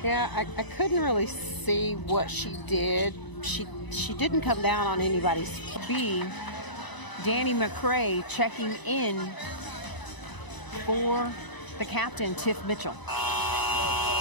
Yeah, I couldn't really see what she did. She didn't come down on anybody's B, Danny McCray checking in for the captain, Tiff Mitchell.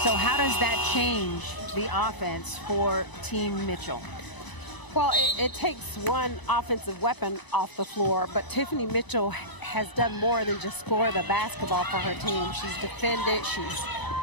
So how does that change the offense for Team Mitchell? Well, it takes one offensive weapon off the floor, but Tiffany Mitchell has done more than just score the basketball for her team. She's defended, she's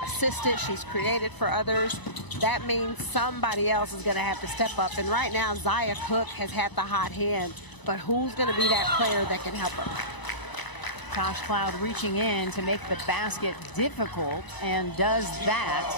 assisted, she's created for others. That means somebody else is going to have to step up. And right now, Zia Cook has had the hot hand, but who's going to be that player that can help her? Tosh Cloud reaching in to make the basket difficult and does that.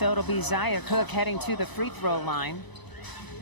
So it'll be Zia Cook heading to the free throw line,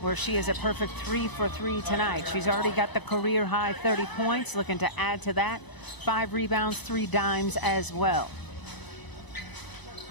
where she is a perfect 3 for 3 tonight. She's already got the career high 30 points, looking to add to that. 5 rebounds, 3 dimes as well.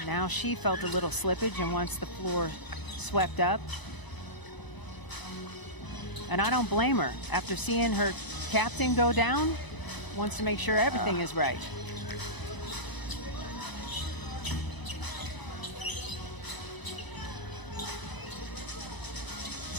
Now she felt a little slippage and wants the floor swept up. And I don't blame her. After seeing her captain go down, wants to make sure everything is right.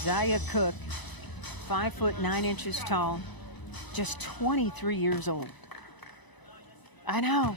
Zia Cook, 5 foot 9 inches tall, just 23 years old. I know.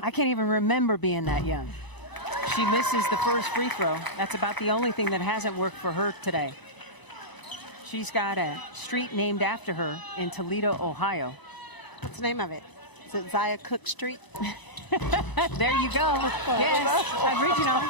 I can't even remember being that young. She misses the first free throw. That's about the only thing that hasn't worked for her today. She's got a street named after her in Toledo, Ohio. What's the name of it? Is it Zia Cook Street? There you go. Yes, original.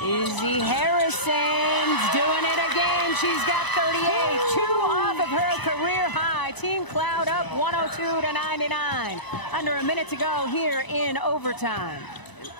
Izzy Harrison's doing it again. She's got 38. 2 off of her career high. Team Cloud up 102-99. Under a minute to go here in overtime.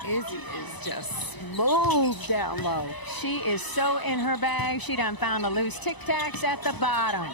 Izzy is just smooth down low. She is so in her bag. She done found the loose Tic Tacs at the bottom.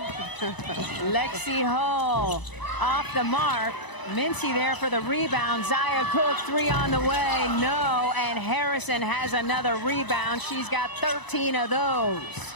Lexi Hall off the mark. Mincy there for the rebound. Zia Cook, 3 on the way. No, and Harrison has another rebound. She's got 13 of those.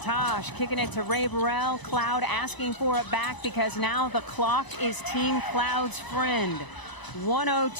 Tosh kicking it to Ray Burrell. Cloud asking for it back because now the clock is Team Cloud's friend. 102-99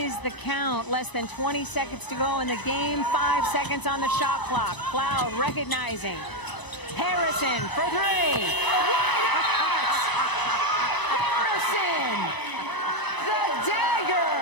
is the count. Less than 20 seconds to go in the game. 5 seconds on the shot clock. Cloud recognizing. Harrison for 3. Harrison, the dagger.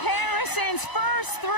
Harrison's first 3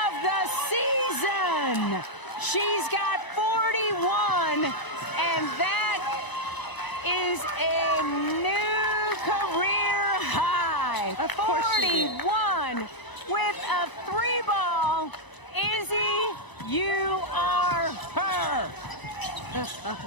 of the season. She's got 41, and that is a new career high. 41 with a 3-ball. Izzy, you are her.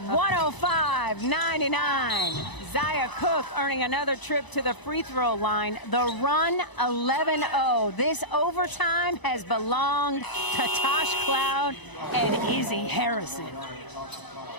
105-99. Zia Cook earning another trip to the free throw line. The run 11-0. This overtime has belonged to Tosh Cloud and Izzy Harrison.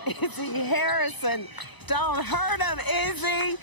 Izzy Harrison, don't hurt him, Izzy.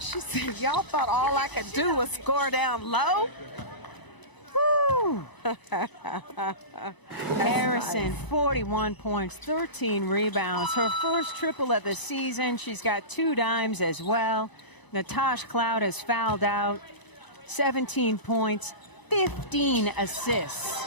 She said, y'all thought all I could do was score down low? Woo. Harrison, 41 points, 13 rebounds. Her first triple of the season. She's got 2 dimes as well. Natasha Cloud has fouled out. 17 points, 15 assists.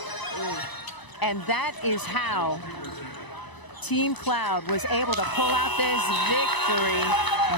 And that is how Team Cloud was able to pull out this victory.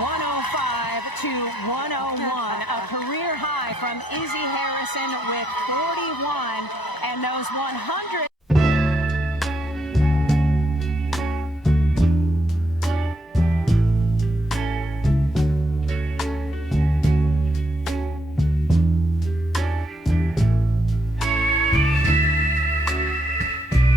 105-101. A career high from Izzy Harrison with 41. And those